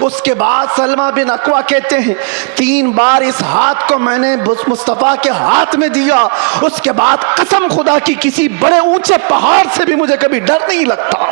اس کے بعد سلمہ بن اکوع کہتے ہیں 3 بار اس ہاتھ کو میں نے مصطفیٰ کے ہاتھ میں دیا. اس کے بعد قسم خدا کی کسی بڑے اونچے پہاڑ سے بھی مجھے کبھی ڈر نہیں لگتا,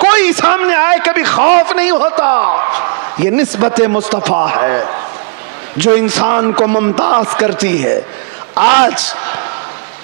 کوئی سامنے آئے کبھی خوف نہیں ہوتا. یہ نسبت مصطفیٰ ہے جو انسان کو ممتاز کرتی ہے. آج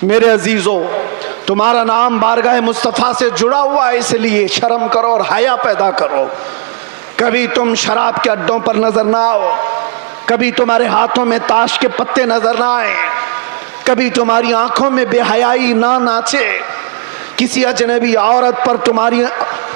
میرے عزیزو تمہارا نام بارگاہ مصطفیٰ سے جڑا ہوا ہے, اس لیے شرم کرو اور حیا پیدا کرو. کبھی تم شراب کے اڈوں پر نظر نہ آؤ, کبھی تمہارے ہاتھوں میں تاش کے پتے نظر نہ آئے، کبھی تمہاری آنکھوں میں بے حیائی نہ ناچے، کسی اجنبی عورت پر تمہاری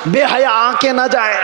بے حیا آنکھیں نہ جائیں،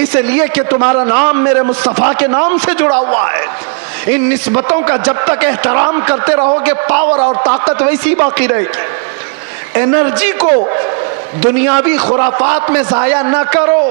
اس لیے کہ تمہارا نام میرے مصطفیٰ کے نام سے جڑا ہوا ہے۔ ان نسبتوں کا جب تک احترام کرتے رہو گے، پاور اور طاقت ویسی باقی رہے گی۔ انرجی کو دنیاوی خرافات میں ضائع نہ کرو۔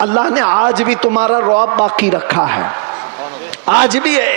اللہ نے آج بھی تمہارا رعب باقی رکھا ہے، آج بھی ہے،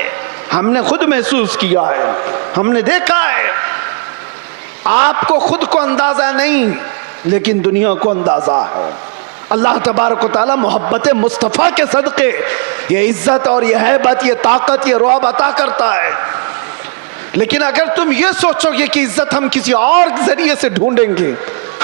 ہم نے خود محسوس کیا ہے، ہم نے دیکھا ہے۔ آپ کو خود کو اندازہ نہیں، لیکن دنیا کو اندازہ ہے۔ اللہ تبارک و تعالی محبت مصطفیٰ کے صدقے یہ عزت اور یہ ہیبت، یہ طاقت، یہ رعب عطا کرتا ہے۔ لیکن اگر تم یہ سوچو گے کہ عزت ہم کسی اور ذریعے سے ڈھونڈیں گے،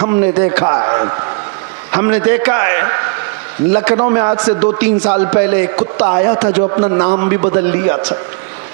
ہم نے دیکھا ہے لکھنؤ میں آج سے 2-3 سال پہلے ایک کتا آیا تھا جو اپنا نام بھی بدل لیا تھا،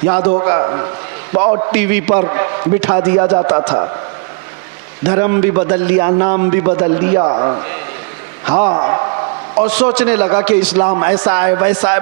یاد ہوگا، بہت ٹی وی پر بٹھا دیا جاتا تھا، دھرم بھی بدل لیا، نام بھی بدل لیا، ہاں، اور سوچنے لگا کہ اسلام ایسا ہے ویسا ہے،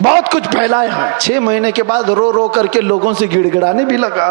بہت کچھ پھیلایا۔ 6 مہینے کے بعد رو رو کر کے لوگوں سے گڑ گڑانے بھی لگا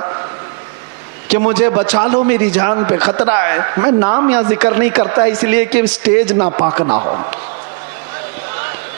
کہ مجھے بچا لو، میری جان پہ خطرہ ہے۔ میں نام یا ذکر نہیں کرتا اس لیے کہ سٹیج ناپاک نہ ہو،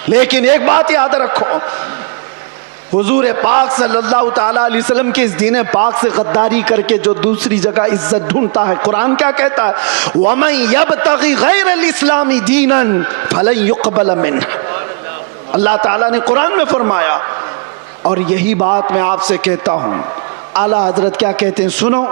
لیکن ایک بات یاد رکھو، حضور پاک صلی اللہ تعالیٰ علیہ وسلم کے اس دین پاک سے غداری کر کے جو دوسری جگہ عزت ڈھونڈتا ہے، قرآن کیا کہتا ہے؟ وَمَن يَبْتَغِ غَيْرَ الْإِسْلَامِ دِينًا فَلَن يُقْبَلَ مِنْهُ، اللہ تعالیٰ نے قرآن میں فرمایا، اور یہی بات میں آپ سے کہتا ہوں۔ اعلیٰ حضرت کیا کہتے ہیں سنو،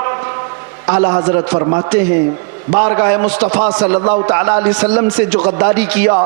اعلیٰ حضرت فرماتے ہیں بارگاہ مصطفیٰ صلی اللہ تعالیٰ علیہ وسلم سے جو غداری کیا،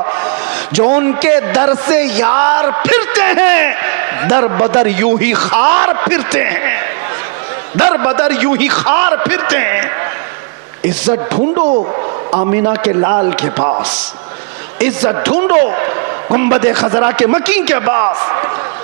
جو ان کے در سے یار پھرتے ہیں، در بدر یوں ہی خار پھرتے ہیں، در بدر یوں ہی خار پھرتے ہیں۔ عزت ڈھونڈو آمینہ کے لال کے پاس، عزت ڈھونڈو گنبد خضرا کے مکین کے پاس۔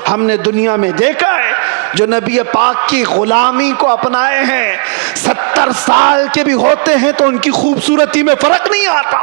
ہم نے دنیا میں دیکھا ہے جو نبی پاک کی غلامی کو اپنائے ہیں، 70 سال کے بھی ہوتے ہیں تو ان کی خوبصورتی میں فرق نہیں آتا،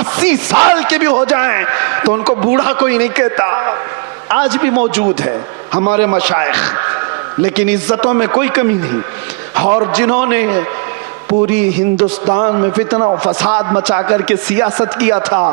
80 سال کے بھی ہو جائیں تو ان کو بوڑھا کوئی نہیں کہتا۔ آج بھی موجود ہے ہمارے مشائخ، لیکن عزتوں میں کوئی کمی نہیں۔ اور جنہوں نے پوری ہندوستان میں فتنہ و فساد مچا کر کے سیاست کیا تھا،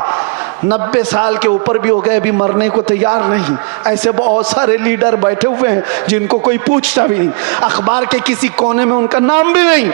90 سال کے اوپر بھی ہو گئے، ابھی مرنے کو تیار نہیں۔ ایسے بہت سارے لیڈر بیٹھے ہوئے ہیں جن کو کوئی پوچھتا بھی نہیں، اخبار کے کسی کونے میں ان کا نام بھی نہیں۔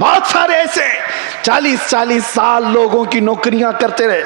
بہت سارے ایسے 40 سال لوگوں کی نوکریاں کرتے رہے۔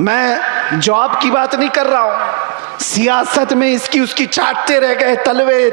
میں جاب کی بات نہیں کر رہا ہوں، سیاست میں اس کی چاٹتے رہ گئے تلوے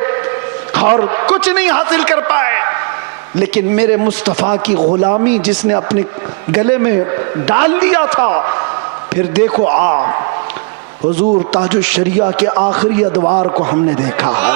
اور کچھ نہیں حاصل کر پائے۔ لیکن میرے مصطفیٰ کی غلامی جس نے اپنے گلے میں ڈال لیا تھا، پھر دیکھو آپ حضور تاج الشریعہ کے آخری ادوار کو ہم نے دیکھا ہے،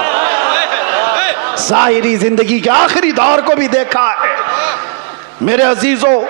ظاہری زندگی کے آخری دور کو بھی دیکھا ہے۔ میرے عزیزوں،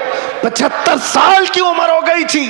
75 سال کی عمر ہو گئی تھی،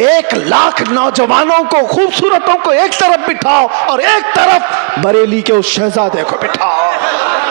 1 لاکھ نوجوانوں کو، خوبصورتوں کو ایک طرف بٹھاؤ اور ایک طرف بریلی کے اس شہزادے کو بٹھاؤ،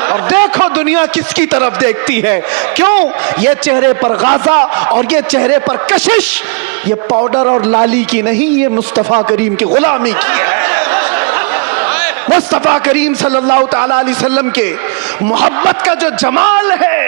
اور دیکھو دنیا کس کی طرف دیکھتی ہے۔ کیوں؟ یہ چہرے پر غازہ اور یہ چہرے پر کشش، یہ پاؤڈر اور لالی کی نہیں، یہ مصطفیٰ کریم کی غلامی کی ہے۔ مصطفیٰ کریم صلی اللہ تعالیٰ علیہ وسلم کے محبت کا جو جمال ہے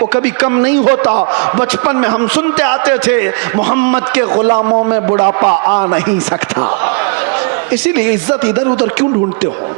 وہ کبھی کم نہیں ہوتا۔ بچپن میں ہم سنتے آتے تھے محمد کے غلاموں میں بڑھاپا آ نہیں سکتا۔ اسی لیے عزت ادھر ادھر کیوں ڈھونڈتے ہو،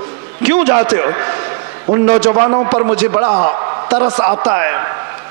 کیوں جاتے ہو؟ ان نوجوانوں پر مجھے بڑا ترس آتا ہے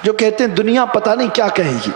جو کہتے ہیں دنیا پتہ نہیں کیا کہے گی،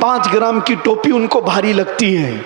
5 گرام کی ٹوپی ان کو بھاری لگتی ہے،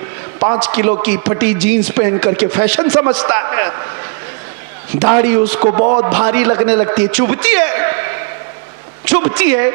5 کلو کی پھٹی جینز پہن کر کے فیشن سمجھتا ہے، داڑھی اس کو بہت بھاری لگنے لگتی ہے، چبھتی ہے،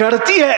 گڑتی ہے،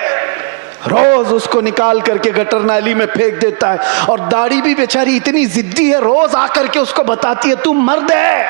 روز اس کو نکال کر کے گٹر نالی میں پھینک دیتا ہے۔ اور داڑھی بھی بیچاری اتنی ضدی ہے، روز آ کر کے اس کو بتاتی ہے تم مرد ہے،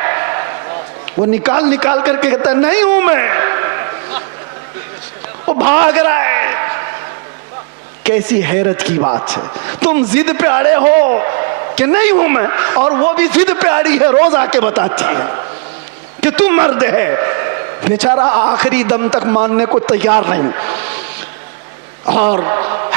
وہ نکال کر کے کہتا ہے نہیں ہوں میں، وہ بھاگ رہا ہے۔ کیسی حیرت کی بات ہے، تم ضد پہ اڑے ہو کہ نہیں ہوں میں، اور وہ بھی ضد پہ اڑی ہے، روز آ کے بتاتی ہے کہ تم مرد ہے۔ بیچارہ آخری دم تک ماننے کو تیار نہیں۔ اور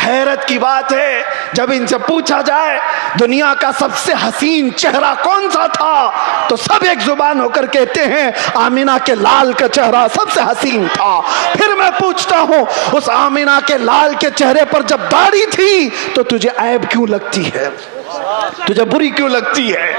حیرت کی بات ہے جب ان سے پوچھا جائے دنیا کا سب سے حسین چہرہ کون سا تھا تو سب ایک زبان ہو کر کہتے ہیں آمینہ کے لال کا چہرہ سب سے حسین تھا. پھر میں پوچھتا ہوں اس آمینہ کے لال کے چہرے پر جب داڑھی تھی تو تجھے عیب کیوں لگتی ہے, تجھے بری کیوں لگتی ہے؟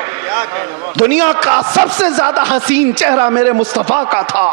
دنیا کا سب سے زیادہ حسین چہرہ میرے مصطفیٰ کا تھا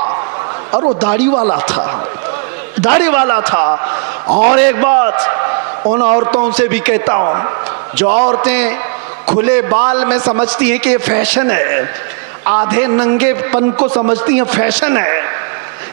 اور وہ داڑھی والا تھا, داڑھی والا تھا. اور ایک بات ان عورتوں سے بھی کہتا ہوں جو عورتیں کھلے بال میں سمجھتی ہیں کہ یہ فیشن ہے, آدھے ننگے پن کو سمجھتی ہیں فیشن ہے,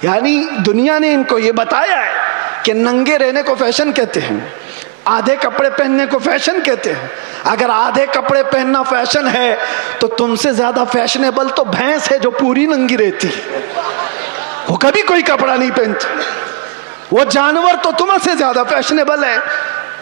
یعنی دنیا نے ان کو یہ بتایا ہے کہ ننگے رہنے کو فیشن کہتے ہیں, آدھے کپڑے پہننے کو فیشن کہتے ہیں. اگر آدھے کپڑے پہننا فیشن ہے تو تم سے زیادہ فیشنیبل تو بھینس ہے جو پوری ننگی رہتی ہے, وہ کبھی کوئی کپڑا نہیں پہنتی. وہ جانور تو تم سے زیادہ فیشنیبل ہے,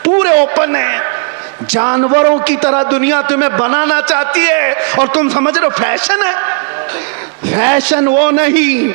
پورے اوپن ہے. جانوروں کی طرح دنیا تمہیں بنانا چاہتی ہے اور تم سمجھ رہے ہو فیشن ہے. فیشن وہ نہیں.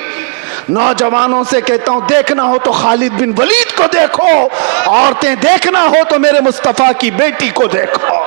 نوجوانوں سے کہتا ہوں دیکھنا ہو تو خالد بن ولید کو دیکھو, عورتیں دیکھنا ہو تو میرے مصطفیٰ کی بیٹی کو دیکھو.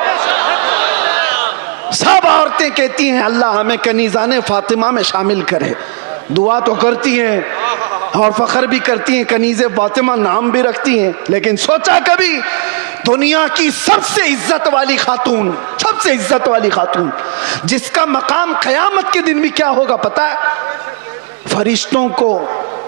سب عورتیں کہتی ہیں اللہ ہمیں کنیزان فاطمہ میں شامل کرے, دعا تو کرتی ہیں اور فخر بھی کرتی ہیں, کنیز فاطمہ نام بھی رکھتی ہیں, لیکن سوچا کبھی دنیا کی سب سے عزت والی خاتون, سب سے عزت والی خاتون جس کا مقام قیامت کے دن بھی کیا ہوگا پتا ہے؟ فرشتوں کو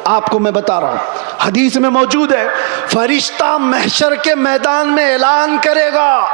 آپ کو میں بتا رہا ہوں, حدیث میں موجود ہے, فرشتہ محشر کے میدان میں اعلان کرے گا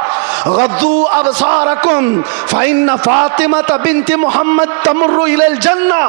غضوا ابصارکم فإن فاطمہ بنت محمد تمر الی الجنہ.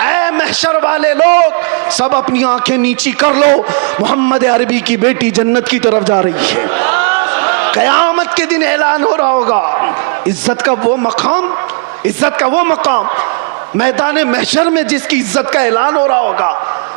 اے محشر والے لوگ سب اپنی آنکھیں نیچی کر لو, محمد عربی کی بیٹی جنت کی طرف جا رہی ہے. قیامت کے دن اعلان ہو رہا ہوگا. عزت کا وہ مقام, عزت کا وہ مقام میدان محشر میں جس کی عزت کا اعلان ہو رہا ہوگا.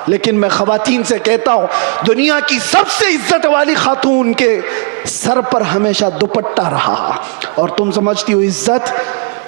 لیکن میں خواتین سے کہتا ہوں دنیا کی سب سے عزت والی خاتون کے سر پر ہمیشہ دوپٹہ رہا, اور تم سمجھتی ہو عزت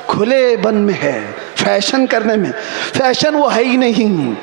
کھلے بن میں ہے, فیشن کرنے میں. فیشن وہ ہے ہی نہیں,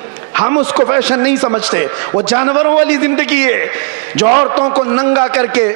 ہم اس کو فیشن نہیں سمجھتے. وہ جانوروں والی زندگی ہے جو عورتوں کو ننگا کر کے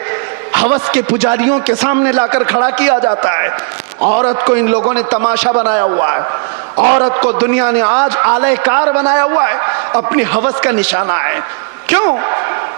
ہوس کے پجاریوں کے سامنے لا کر کھڑا کیا جاتا ہے. عورت کو ان لوگوں نے تماشا بنایا ہوا ہے, عورت کو دنیا نے آج آلہ کار بنایا ہوا ہے, اپنی ہوس کا نشانہ ہے. کیوں؟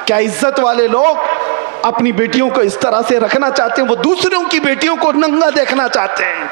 کیا عزت والے لوگ اپنی بیٹیوں کو اس طرح سے رکھنا چاہتے ہیں؟ وہ دوسروں کی بیٹیوں کو ننگا دیکھنا چاہتے ہیں,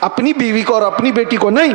اپنی بیوی کو اور اپنی بیٹی کو نہیں,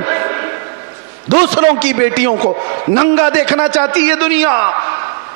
دوسروں کی بیٹیوں کو ننگا دیکھنا چاہتی ہے دنیا.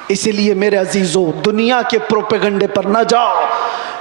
اسی لیے میرے عزیزوں دنیا کے پروپیگنڈے پر نہ جاؤ,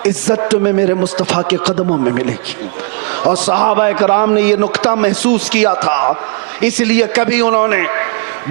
عزت تمہیں میرے مصطفیٰ کے قدموں میں ملے گی. اور صحابہ کرام نے یہ نقطہ محسوس کیا تھا, اس لیے کبھی انہوں نے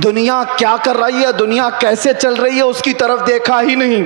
دنیا کیا کر رہی ہے, دنیا کیسے چل رہی ہے اس کی طرف دیکھا ہی نہیں.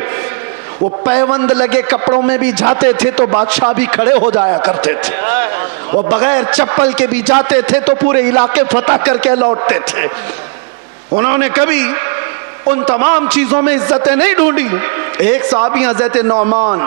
وہ پیوند لگے کپڑوں میں بھی جاتے تھے تو بادشاہ بھی کھڑے ہو جایا کرتے تھے, وہ بغیر چپل کے بھی جاتے تھے تو پورے علاقے فتح کر کے لوٹتے تھے. انہوں نے کبھی ان تمام چیزوں میں عزتیں نہیں ڈھونڈی. ایک صحابی حضرت نعمان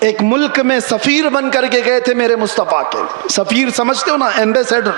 ایک ملک میں سفیر بن کر کے گئے تھے میرے مصطفیٰ کے. سفیر سمجھتے ہو نا, ایمبیسیڈر,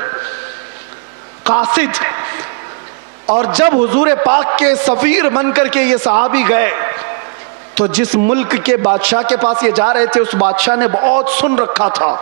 قاصد. اور جب حضور پاک کے سفیر بن کر کے یہ صحابی گئے تو جس ملک کے بادشاہ کے پاس یہ جا رہے تھے اس بادشاہ نے بہت سن رکھا تھا,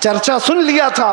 چرچا سن لیا تھا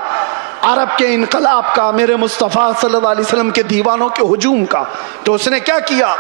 عرب کے انقلاب کا, میرے مصطفیٰ صلی اللہ علیہ وسلم کے دیوانوں کے ہجوم کا. تو اس نے کیا کیا,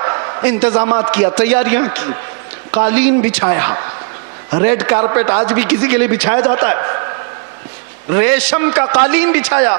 انتظامات کیا, تیاریاں کی, قالین بچھایا. ریڈ کارپیٹ آج بھی کسی کے لیے بچھایا جاتا ہے, ریشم کا قالین بچھایا,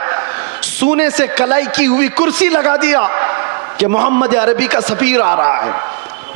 سونے سے کلائی کی ہوئی کرسی لگا دیا کہ محمد عربی کا سفیر آ رہا ہے.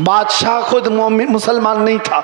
بادشاہ خود مسلمان نہیں تھا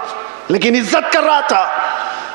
لیکن عزت کر رہا تھا.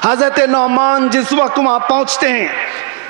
حضرت نعمان جس وقت وہاں پہنچتے ہیں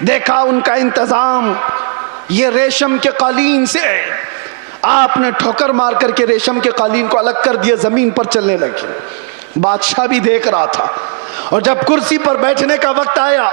دیکھا ان کا انتظام یہ ریشم کے قالین سے ہے. آپ نے ٹھوکر مار کر کے ریشم کے قالین کو الگ کر دیا, زمین پر چلنے لگے. بادشاہ بھی دیکھ رہا تھا, اور جب کرسی پر بیٹھنے کا وقت آیا,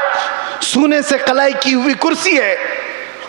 سونے سے کلائی کی ہوئی کرسی ہے,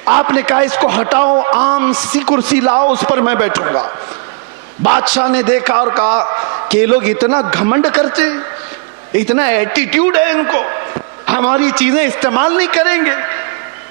آپ نے کہا اس کو ہٹاؤ, عام سی کرسی لاؤ, اس پر میں بیٹھوں گا. بادشاہ نے دیکھا اور کہا کہ یہ لوگ اتنا گھمنڈ کرتے, اتنا ایٹیٹیوڈ ہے ان کو, ہماری چیزیں استعمال نہیں کریں گے.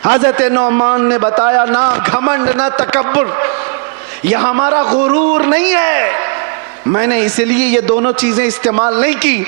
حضرت نعمان نے بتایا نہ گھمنڈ نہ تکبر, یہ ہمارا غرور نہیں ہے, میں نے اسی لیے یہ دونوں چیزیں استعمال نہیں کی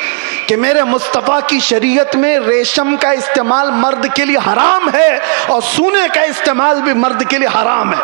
کہ میرے مصطفیٰ کی شریعت میں ریشم کا استعمال مرد کے لیے حرام ہے اور سونے کا استعمال بھی مرد کے لیے حرام ہے،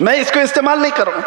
میں اس کو استعمال نہیں کروں۔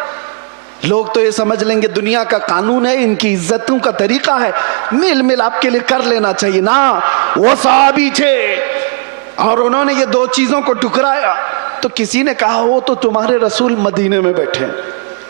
لوگ تو یہ سمجھ لیں گے دنیا کا قانون ہے، ان کی عزتوں کا طریقہ ہے، میل ملاپ کے لیے کر لینا چاہیے۔ نا، وہ صحابی تھے اور انہوں نے یہ دو چیزوں کو ٹکرایا تو کسی نے کہا وہ تو تمہارے رسول مدینے میں بیٹھے،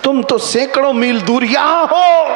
تم تو سینکڑوں میل دور یہاں ہو۔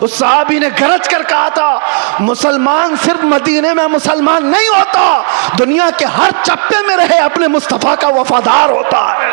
اس صحابی نے گرج کر کہا تھا مسلمان صرف مدینے میں مسلمان نہیں ہوتا، دنیا کے ہر چپے میں رہے اپنے مصطفیٰ کا وفادار ہوتا ہے۔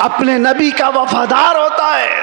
اپنے نبی کا وفادار ہوتا ہے۔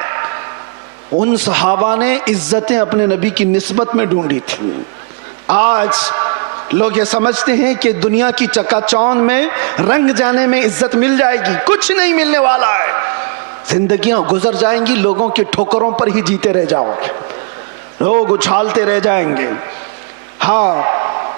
ان صحابہ نے عزتیں اپنے نبی کی نسبت میں ڈھونڈی تھی۔ آج لوگ یہ سمجھتے ہیں کہ دنیا کی چکا چوند میں رنگ جانے میں عزت مل جائے گی، کچھ نہیں ملنے والا ہے۔ زندگیاں گزر جائیں گی، لوگوں کی ٹھوکروں پر ہی جیتے رہ جاؤ گے، لوگ اچھالتے رہ جائیں گے۔ ہاں،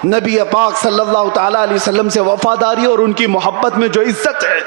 نبی پاک صلی اللہ تعالیٰ علیہ وسلم سے وفاداری اور ان کی محبت میں جو عزت ہے،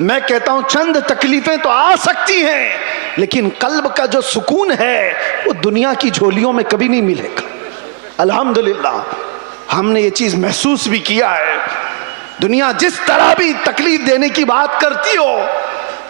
میں کہتا ہوں چند تکلیفیں تو آ سکتی ہیں لیکن قلب کا جو سکون ہے وہ دنیا کی جھولیوں میں کبھی نہیں ملے گا۔ الحمدللہ ہم نے یہ چیز محسوس بھی کیا ہے۔ دنیا جس طرح بھی تکلیف دینے کی بات کرتی ہو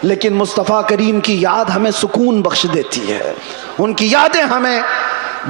لیکن مصطفیٰ کریم کی یاد ہمیں سکون بخش دیتی ہے، ان کی یادیں ہمیں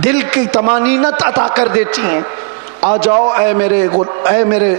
دل کی طمانینت عطا کر دیتی ہیں۔ آ جاؤ اے میرے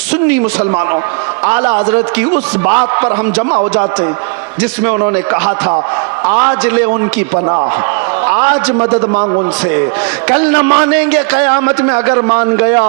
سنی مسلمانوں، اعلیٰ حضرت کی اس بات پر ہم جمع ہو جاتے ہیں جس میں انہوں نے کہا تھا آج لے ان کی پناہ، آج مدد مانگ ان سے، کل نہ مانیں گے قیامت میں اگر مان گیا،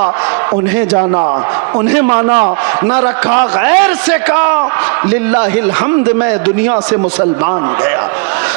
انہیں جانا انہیں مانا، نہ رکھا غیر سے کا، للہ الحمد میں دنیا سے مسلمان گیا۔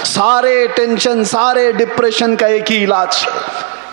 سارے ٹینشن، سارے ڈپریشن کا ایک ہی علاج،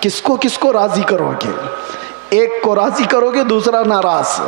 کس کو راضی کرو گے؟ ایک کو راضی کرو گے دوسرا ناراض،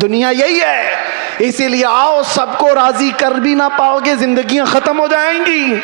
دنیا یہی ہے۔ اسی لیے آؤ، سب کو راضی کر بھی نہ پاؤ گے، زندگیاں ختم ہو جائیں گی۔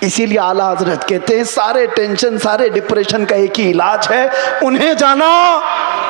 اسی لیے اعلیٰ حضرت کہتے ہیں سارے ٹینشن، سارے ڈپریشن کا ایک ہی علاج ہے، انہیں جانا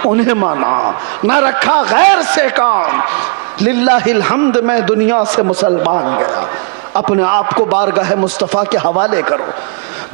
انہیں مانا، نہ رکھا غیر سے کام، للہ الحمد میں دنیا سے مسلمان گیا۔ اپنے آپ کو بارگاہ مصطفیٰ کے حوالے کرو۔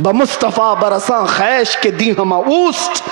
بمصطفیٰ برساں خیش کے دی ہم اوست،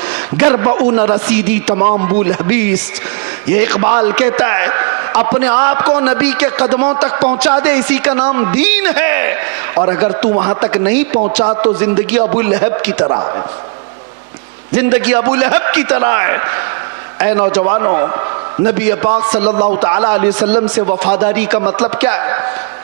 گرب اون رسیدی تمام بول حبیست۔ یہ اقبال کہتا ہے اپنے آپ کو نبی کے قدموں تک پہنچا دے، اسی کا نام دین ہے، اور اگر تو وہاں تک نہیں پہنچا تو زندگی ابو لہب کی طرح ہے، زندگی ابو لہب کی طرح ہے۔ اے نوجوانوں، نبی پاک صلی اللہ تعالیٰ علیہ وسلم سے وفاداری کا مطلب کیا ہے؟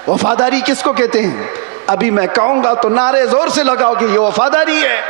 وفاداری کس کو کہتے ہیں؟ ابھی میں کہوں گا تو نعرے زور سے لگاؤ گے یہ وفاداری ہے،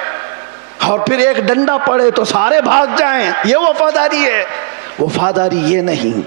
اور پھر ایک ڈنڈا پڑے تو سارے بھاگ جائیں یہ وفاداری ہے۔ وفاداری یہ نہیں،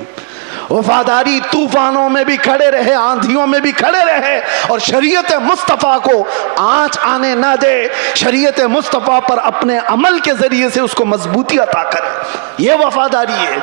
وفاداری طوفانوں میں بھی کھڑے رہے، آندھیوں میں بھی کھڑے رہے اور شریعت مصطفیٰ کو آنچ آنے نہ دے، شریعت مصطفیٰ پر اپنے عمل کے ذریعے سے اس کو مضبوطی عطا کرے، یہ وفاداری ہے۔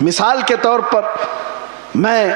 مثال کے طور پر میں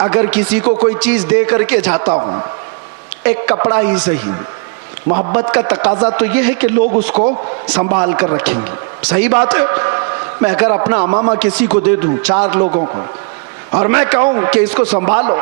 اگر کسی کو کوئی چیز دے کر کے جاتا ہوں، ایک کپڑا ہی صحیح، محبت کا تقاضا تو یہ ہے کہ لوگ اس کو سنبھال کر رکھیں گے، صحیح بات ہے۔ میں اگر اپنا امامہ کسی کو دے دوں، 4 لوگوں کو، اور میں کہوں کہ اس کو سنبھالو،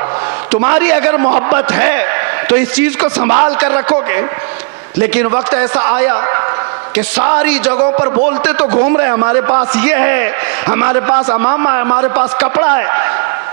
تمہاری اگر محبت ہے تو اس چیز کو سنبھال کر رکھو گے۔ لیکن وقت ایسا آیا کہ ساری جگہوں پر بولتے تو گھوم رہے ہمارے پاس یہ ہے، ہمارے پاس امامہ ہے، ہمارے پاس کپڑا ہے،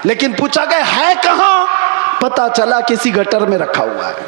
لیکن پوچھا گیا ہے کہاں؟ پتا چلا کسی گٹر میں رکھا ہوا ہے،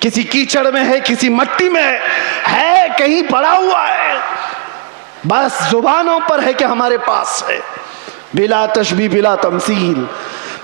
کسی کیچڑ میں ہے، کسی مٹی میں ہے، کہیں پڑا ہوا ہے، بس زبانوں پر ہے کہ ہمارے پاس ہے۔ بلا تشبیہ بلا تمثیل،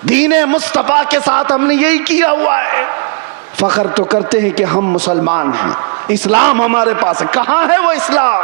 دین مصطفیٰ کے ساتھ ہم نے یہی کیا ہوا ہے۔ فخر تو کرتے ہیں کہ ہم مسلمان ہیں، اسلام ہمارے پاس ہے۔ کہاں ہے وہ اسلام؟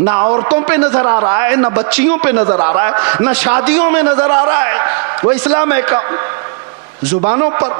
نہ عورتوں پہ نظر آ رہا ہے، نہ بچیوں پہ نظر آ رہا ہے، نہ شادیوں میں نظر آ رہا ہے، وہ اسلام ہے کہاں؟ زبانوں پر۔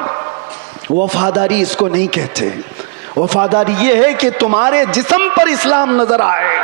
وفاداری اس کو نہیں کہتے، وفاداری یہ ہے کہ تمہارے جسم پر اسلام نظر آئے،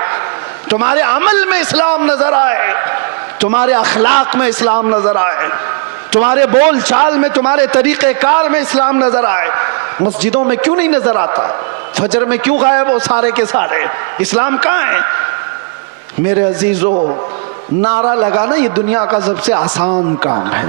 تمہارے عمل میں اسلام نظر آئے، تمہارے اخلاق میں اسلام نظر آئے، تمہارے بول چال میں، تمہارے طریقہ کار میں اسلام نظر آئے۔ مسجدوں میں کیوں نہیں نظر آتا؟ فجر میں کیوں غائب ہو سارے کے سارے؟ اسلام کہاں ہے؟ میرے عزیزو، نعرہ لگانا یہ دنیا کا سب سے آسان کام ہے.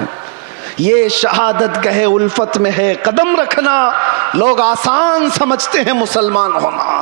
یہ شہادت گہے الفت میں ہے قدم رکھنا. لوگ آسان سمجھتے ہیں مسلمان ہونا.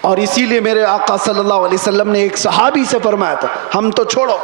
اور اسی لیے میرے آقا صلی اللہ علیہ وسلم نے ایک صحابی سے فرمایا تھا, ہم تو چھوڑو,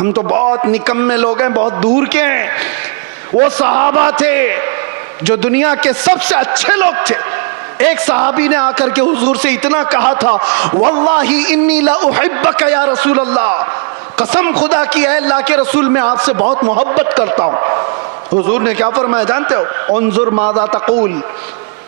ہم تو بہت نکمے لوگ ہیں, بہت دور کے ہیں. وہ صحابہ تھے جو دنیا کے سب سے اچھے لوگ تھے. ایک صحابی نے آ کر کے حضور سے اتنا کہا تھا, واللہ انی لا احبک یا رسول اللہ, قسم خدا کی ہے اللہ کے رسول میں آپ سے بہت محبت کرتا ہوں. حضور نے کیا فرمایا جانتے ہو؟ انظر ماذا تقول,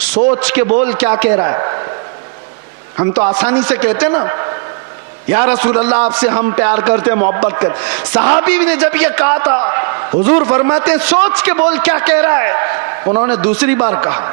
سوچ کے بول کیا کہہ رہا ہے. ہم تو آسانی سے کہتے نا یا رسول اللہ آپ سے ہم پیار کرتے محبت کرتے. صحابی نے جب یہ کہا تھا حضور فرماتے ہیں سوچ کے بول کیا کہہ رہا ہے. انہوں نے دوسری بار کہا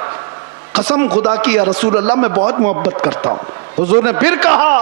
قسم خدا کی یا رسول اللہ میں بہت محبت کرتا ہوں. حضور نے پھر کہا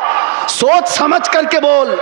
سوچ سمجھ کر کے بول.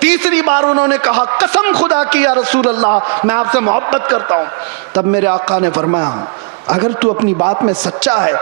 تیسری بار انہوں نے کہا قسم خدا کی یا رسول اللہ میں آپ سے محبت کرتا ہوں. تب میرے آقا نے فرمایا اگر تو اپنی بات میں سچا ہے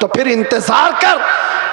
تو پھر انتظار کر,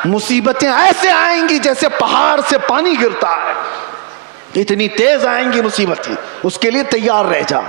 مصیبتیں ایسے آئیں گی جیسے پہاڑ سے پانی گرتا ہے, اتنی تیز آئیں گی مصیبتیں, اس کے لیے تیار رہ جا.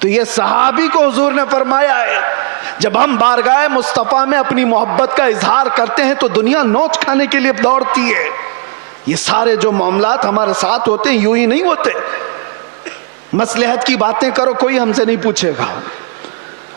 تو یہ صحابی کو حضور نے فرمایا ہے جب ہم بارگاہ مصطفیٰ میں اپنی محبت کا اظہار کرتے ہیں تو دنیا نوچ کھانے کے لیے دوڑتی ہے. یہ سارے جو معاملات ہمارے ساتھ ہوتے ہیں یوں ہی نہیں ہوتے. مصلحت کی باتیں کرو کوئی ہم سے نہیں پوچھے گا.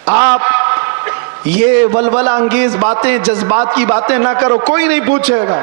آپ یہ ولولہ انگیز باتیں جذبات کی باتیں نہ کرو کوئی نہیں پوچھے گا.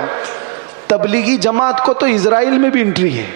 تبلیغی جماعت کو تو اسرائیل میں بھی انٹری ہے,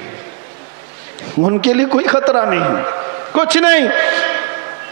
ان کے لیے کوئی خطرہ نہیں, کچھ نہیں.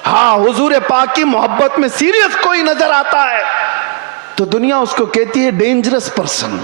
ہاں حضور پاک کی محبت میں سیریس کوئی نظر آتا ہے تو دنیا اس کو کہتی ہے ڈینجرس پرسن,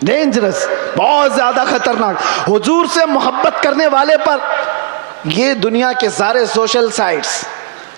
ڈینجرس, بہت زیادہ خطرناک. حضور سے محبت کرنے والے پر یہ دنیا کے سارے سوشل سائٹس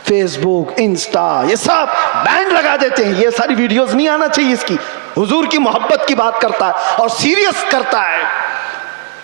فیس بک انسٹا یہ سب بینڈ لگا دیتے ہیں. یہ ساری ویڈیوز نہیں آنا چاہیے اس کی. حضور کی محبت کی بات کرتا ہے اور سیریس کرتا ہے.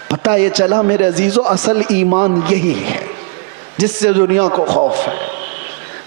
پتہ یہ چلا میرے عزیزو اصل ایمان یہی ہے جس سے دنیا کو خوف ہے.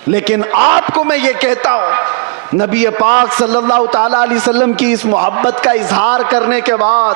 لیکن آپ کو میں یہ کہتا ہوں نبی پاک صلی اللہ تعالی علیہ وسلم کی اس محبت کا اظہار کرنے کے بعد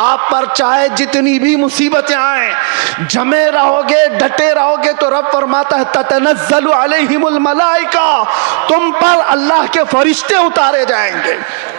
آپ پر چاہے جتنی بھی مصیبتیں آئیں جمے رہو گے ڈٹے رہو گے تو رب فرماتا ہے تتنزل علیہم الملائکہ, تم پر اللہ کے فرشتے اتارے جائیں گے.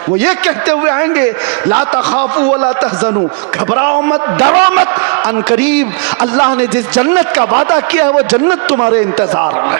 وہ یہ کہتے ہوئے آئیں گے لا تخافوا ولا تحزنوا, گھبراؤ مت ڈرو مت, ان قریب اللہ نے جس جنت کا وعدہ کیا ہے وہ جنت تمہارے انتظار میں,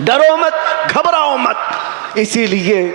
ڈرو مت گھبراؤ مت. اسی لیے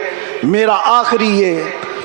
میرا آخری یہ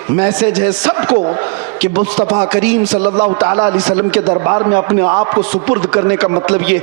میسج ہے سب کو کہ مصطفیٰ کریم صلی اللہ تعالیٰ علیہ وسلم کے دربار میں اپنے آپ کو سپرد کرنے کا مطلب یہ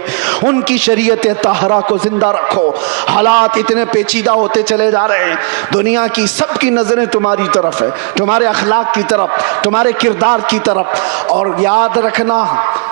ان کی شریعت طاہرہ کو زندہ رکھو. حالات اتنے پیچیدہ ہوتے چلے جا رہے ہیں, دنیا کی سب کی نظریں تمہاری طرف ہے, تمہارے اخلاق کی طرف, تمہارے کردار کی طرف. اور یاد رکھنا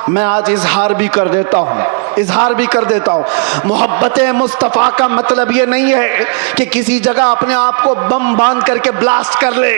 میں آج اظہار بھی کر دیتا ہوں محبت مصطفیٰ کا مطلب یہ نہیں ہے کہ کسی جگہ اپنے آپ کو بم باندھ کر کے بلاسٹ کر لے.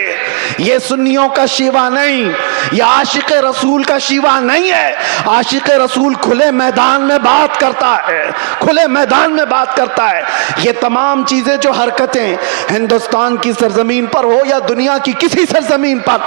یہ سنیوں کا شیوا نہیں, یہ عاشق رسول کا شیوا نہیں ہے. عاشق رسول کھلے میدان میں بات کرتا ہے, کھلے میدان میں بات کرتا ہے. یہ تمام چیزیں جو حرکتیں ہندوستان کی سرزمین پر ہو یا دنیا کی کسی سرزمین پر,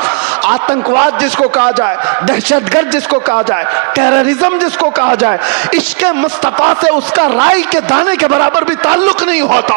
آتنکواد جس کو کہا جائے, دہشت گرد جس کو کہا جائے, ٹیررزم جس کو کہا جائے, عشق مصطفیٰ سے اس کا رائی کے دانے کے برابر بھی تعلق نہیں ہوتا.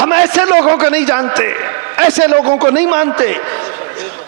ہم ایسے لوگوں کو نہیں جانتے, ایسے لوگوں کو نہیں مانتے.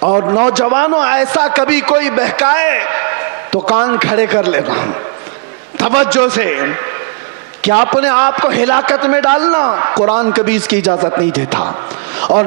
اور نوجوانوں ایسا کبھی کوئی بہکائے تو کان کھڑے کر لینا توجہ سے کہ اپنے آپ کو ہلاکت میں ڈالنا. قرآن کبھی اس کی اجازت نہیں دیتا. اور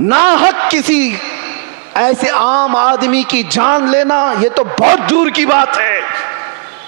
ناحق کسی ایسے عام آدمی کی جان لینا یہ تو بہت دور کی بات ہے.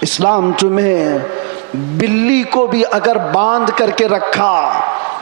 اسلام تمہیں بلی کو بھی اگر باندھ کر کے رکھا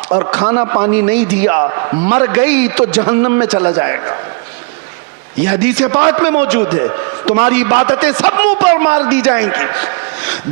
اور کھانا پانی نہیں دیا, مر گئی تو جہنم میں چلا جائے گا. یہ حدیث پاک میں موجود ہے. تمہاری عبادتیں سب منہ پر مار دی جائیں گی,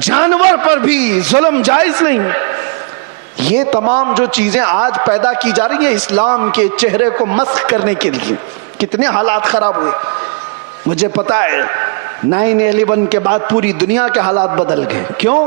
جانور پر بھی ظلم جائز نہیں. یہ تمام جو چیزیں آج پیدا کی جا رہی ہیں اسلام کے چہرے کو مسخ کرنے کے لیے, کتنے حالات خراب ہوئے. مجھے پتا ہے 9/11 کے بعد پوری دنیا کے حالات بدل گئے. کیوں؟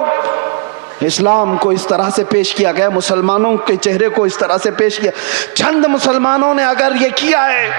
اسلام کو اس طرح سے پیش کیا گیا, مسلمانوں کے چہرے کو اس طرح سے پیش کیا. چند مسلمانوں نے اگر یہ کیا ہے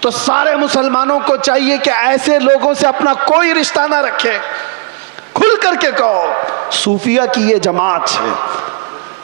تو سارے مسلمانوں کو چاہیے کہ ایسے لوگوں سے اپنا کوئی رشتہ نہ رکھے. کھل کر کے کہو صوفیہ کی یہ جماعت ہے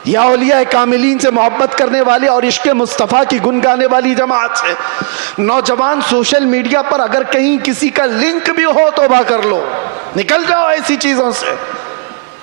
یا اولیاء کاملین سے محبت کرنے والی اور عشق مصطفیٰ کی گنگانے والی جماعت ہے. نوجوان سوشل میڈیا پر اگر کہیں کسی کا لنک بھی ہو توبہ کر لو, نکل جاؤ ایسی چیزوں سے.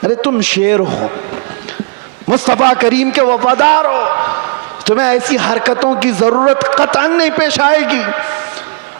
ارے تم شیر ہو, مصطفیٰ کریم کے وفادار ہو, تمہیں ایسی حرکتوں کی ضرورت قطعاً نہیں پیش آئے گی.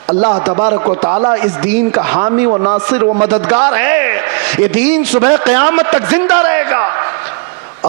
اللہ تبارک و تعالیٰ اس دین کا حامی و ناصر و مددگار ہے. یہ دین صبح قیامت تک زندہ رہے گا.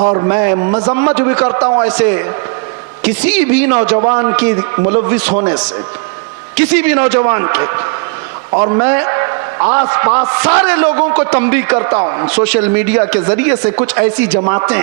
اور میں مذمت بھی کرتا ہوں ایسے کسی بھی نوجوان کی ملوث ہونے سے, کسی بھی نوجوان کے. اور میں آس پاس سارے لوگوں کو تنبیہ کرتا ہوں, سوشل میڈیا کے ذریعے سے کچھ ایسی جماعتیں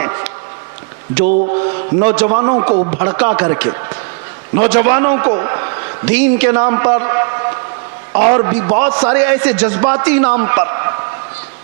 جو نوجوانوں کو بھڑکا کر کے, نوجوانوں کو دین کے نام پر اور بھی بہت سارے ایسے جذباتی نام پر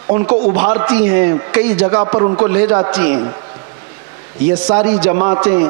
ان کو ابھارتی ہیں, کئی جگہ پر ان کو لے جاتی ہیں. یہ ساری جماعتیں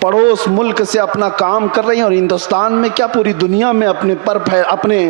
پڑوس ملک سے اپنا کام کر رہی ہیں اور ہندوستان میں کیا پوری دنیا میں اپنے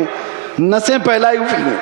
نسیں پھیلائی ہوئی ہیں.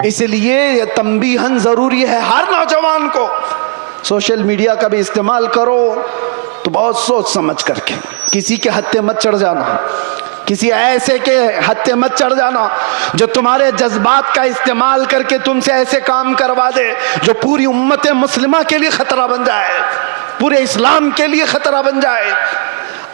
اس لیے یہ تنبیہاً ضروری ہے ہر نوجوان کو, سوشل میڈیا کا بھی استعمال کرو تو بہت سوچ سمجھ کر کے, کسی کے ہتھے مت چڑھ جانا, کسی ایسے کے ہتھے مت چڑھ جانا جو تمہارے جذبات کا استعمال کر کے تم سے ایسے کام کروا دے جو پوری امت مسلمہ کے لیے خطرہ بن جائے, پورے اسلام کے لیے خطرہ بن جائے.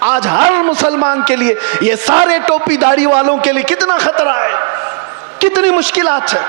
آج ہر مسلمان کے لیے, یہ سارے ٹوپی داڑھی والوں کے لیے کتنا خطرہ ہے, کتنی مشکلات ہے.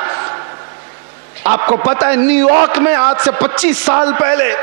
آپ کو پتہ ہے نیو یارک میں آج سے 25 سال پہلے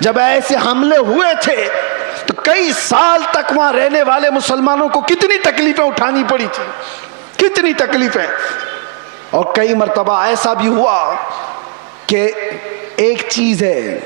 جب ایسے حملے ہوئے تھے تو کئی سال تک وہاں رہنے والے مسلمانوں کو کتنی تکلیفیں اٹھانی پڑی تھی, کتنی تکلیفیں. اور کئی مرتبہ ایسا بھی ہوا کہ ایک چیز ہے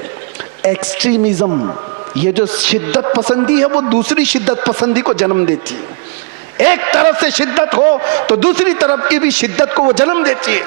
ایکسٹریمزم, یہ جو شدت پسندی ہے وہ دوسری شدت پسندی کو جنم دیتی ہے. ایک طرف سے شدت ہو تو دوسری طرف کی بھی شدت کو وہ جنم دیتی ہے.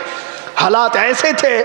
حالات ایسے تھے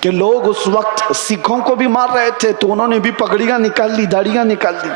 کہ لوگ اس وقت سکھوں کو بھی مار رہے تھے تو انہوں نے بھی پگڑیاں نکال لی, داڑیاں نکال دی.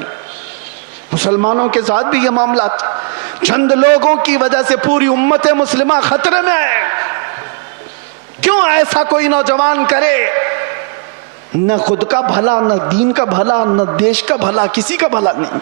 مسلمانوں کے ساتھ بھی یہ معاملات, چند لوگوں کی وجہ سے پوری امت مسلمہ خطرے میں ہے. کیوں ایسا کوئی نوجوان کرے؟ نہ خود کا بھلا, نہ دین کا بھلا, نہ دیش کا بھلا, کسی کا بھلا نہیں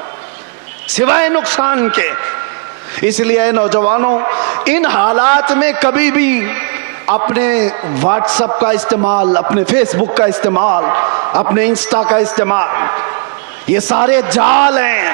سوائے نقصان کے. اس لیے اے نوجوانوں, ان حالات میں کبھی بھی اپنے واٹس ایپ کا استعمال, اپنے فیس بک کا استعمال, اپنے انسٹا کا استعمال, یہ سارے جال ہیں.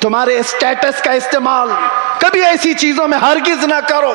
تمہارے اسٹیٹس کا استعمال کبھی ایسی چیزوں میں ہرگز نہ کرو.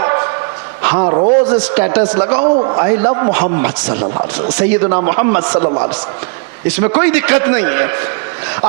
ہاں روز اسٹیٹس لگاؤ آئی لو محمد صلی اللہ علیہ وسلم, سیدنا محمد صلی اللہ علیہ وسلم, اس میں کوئی دقت نہیں ہے.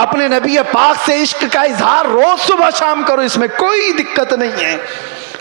اپنے نبی پاک سے عشق کا اظہار روز صبح شام کرو, اس میں کوئی دقت نہیں ہے.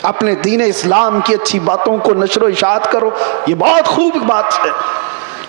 اپنے دین اسلام کی اچھی باتوں کو نشر و اشاعت کرو, یہ بہت خوب بات ہے.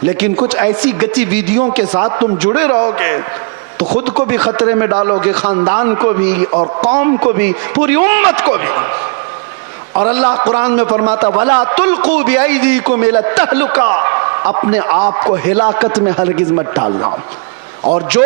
لیکن کچھ ایسی گتی ویدیوں کے ساتھ تم جڑے رہو گے تو خود کو بھی خطرے میں ڈالو گے, خاندان کو بھی اور قوم کو بھی, پوری امت کو بھی. اور اللہ قرآن میں فرماتا وَلَا تُلْقُوا بِأَيْدِيكُمْ إِلَى التَّهْلُكَةِ, اپنے آپ کو ہلاکت میں ہرگز مت ڈالنا. اور جو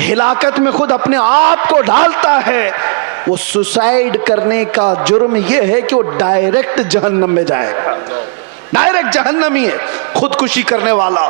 ہلاکت میں خود اپنے آپ کو ڈالتا ہے وہ سوسائیڈ کرنے کا جرم یہ ہے کہ وہ ڈائریکٹ جہنم میں جائے گا, ڈائریکٹ جہنمی ہے خودکشی کرنے والا.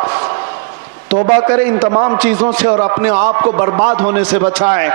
توبہ کریں ان تمام چیزوں سے اور اپنے آپ کو برباد ہونے سے بچائیں.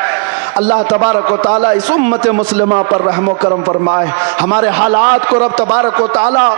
اللہ تبارک و تعالیٰ اس امت مسلمہ پر رحم و کرم فرمائے, ہمارے حالات کو رب تبارک و تعالیٰ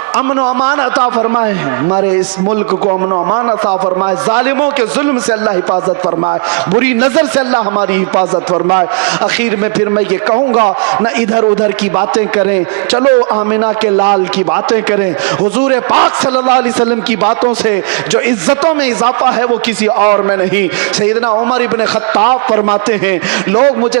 امن و امان عطا فرمائے, ہمارے اس ملک کو امن و امان عطا فرمائے, ظالموں کے ظلم سے اللہ حفاظت فرمائے, بری نظر سے اللہ ہماری حفاظت فرمائے. اخیر میں پھر میں یہ کہوں گا, نہ ادھر ادھر کی باتیں کریں, چلو آمنہ کے لال کی باتیں کریں. حضور پاک صلی اللہ علیہ وسلم کی باتوں سے جو عزتوں میں اضافہ ہے وہ کسی اور میں نہیں. سیدنا عمر ابن خطاب فرماتے ہیں لوگ مجھے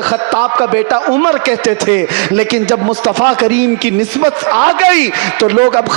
خطاب کا بیٹا عمر کہتے تھے, لیکن جب مصطفیٰ کریم کی نسبت آ گئی تو لوگ اب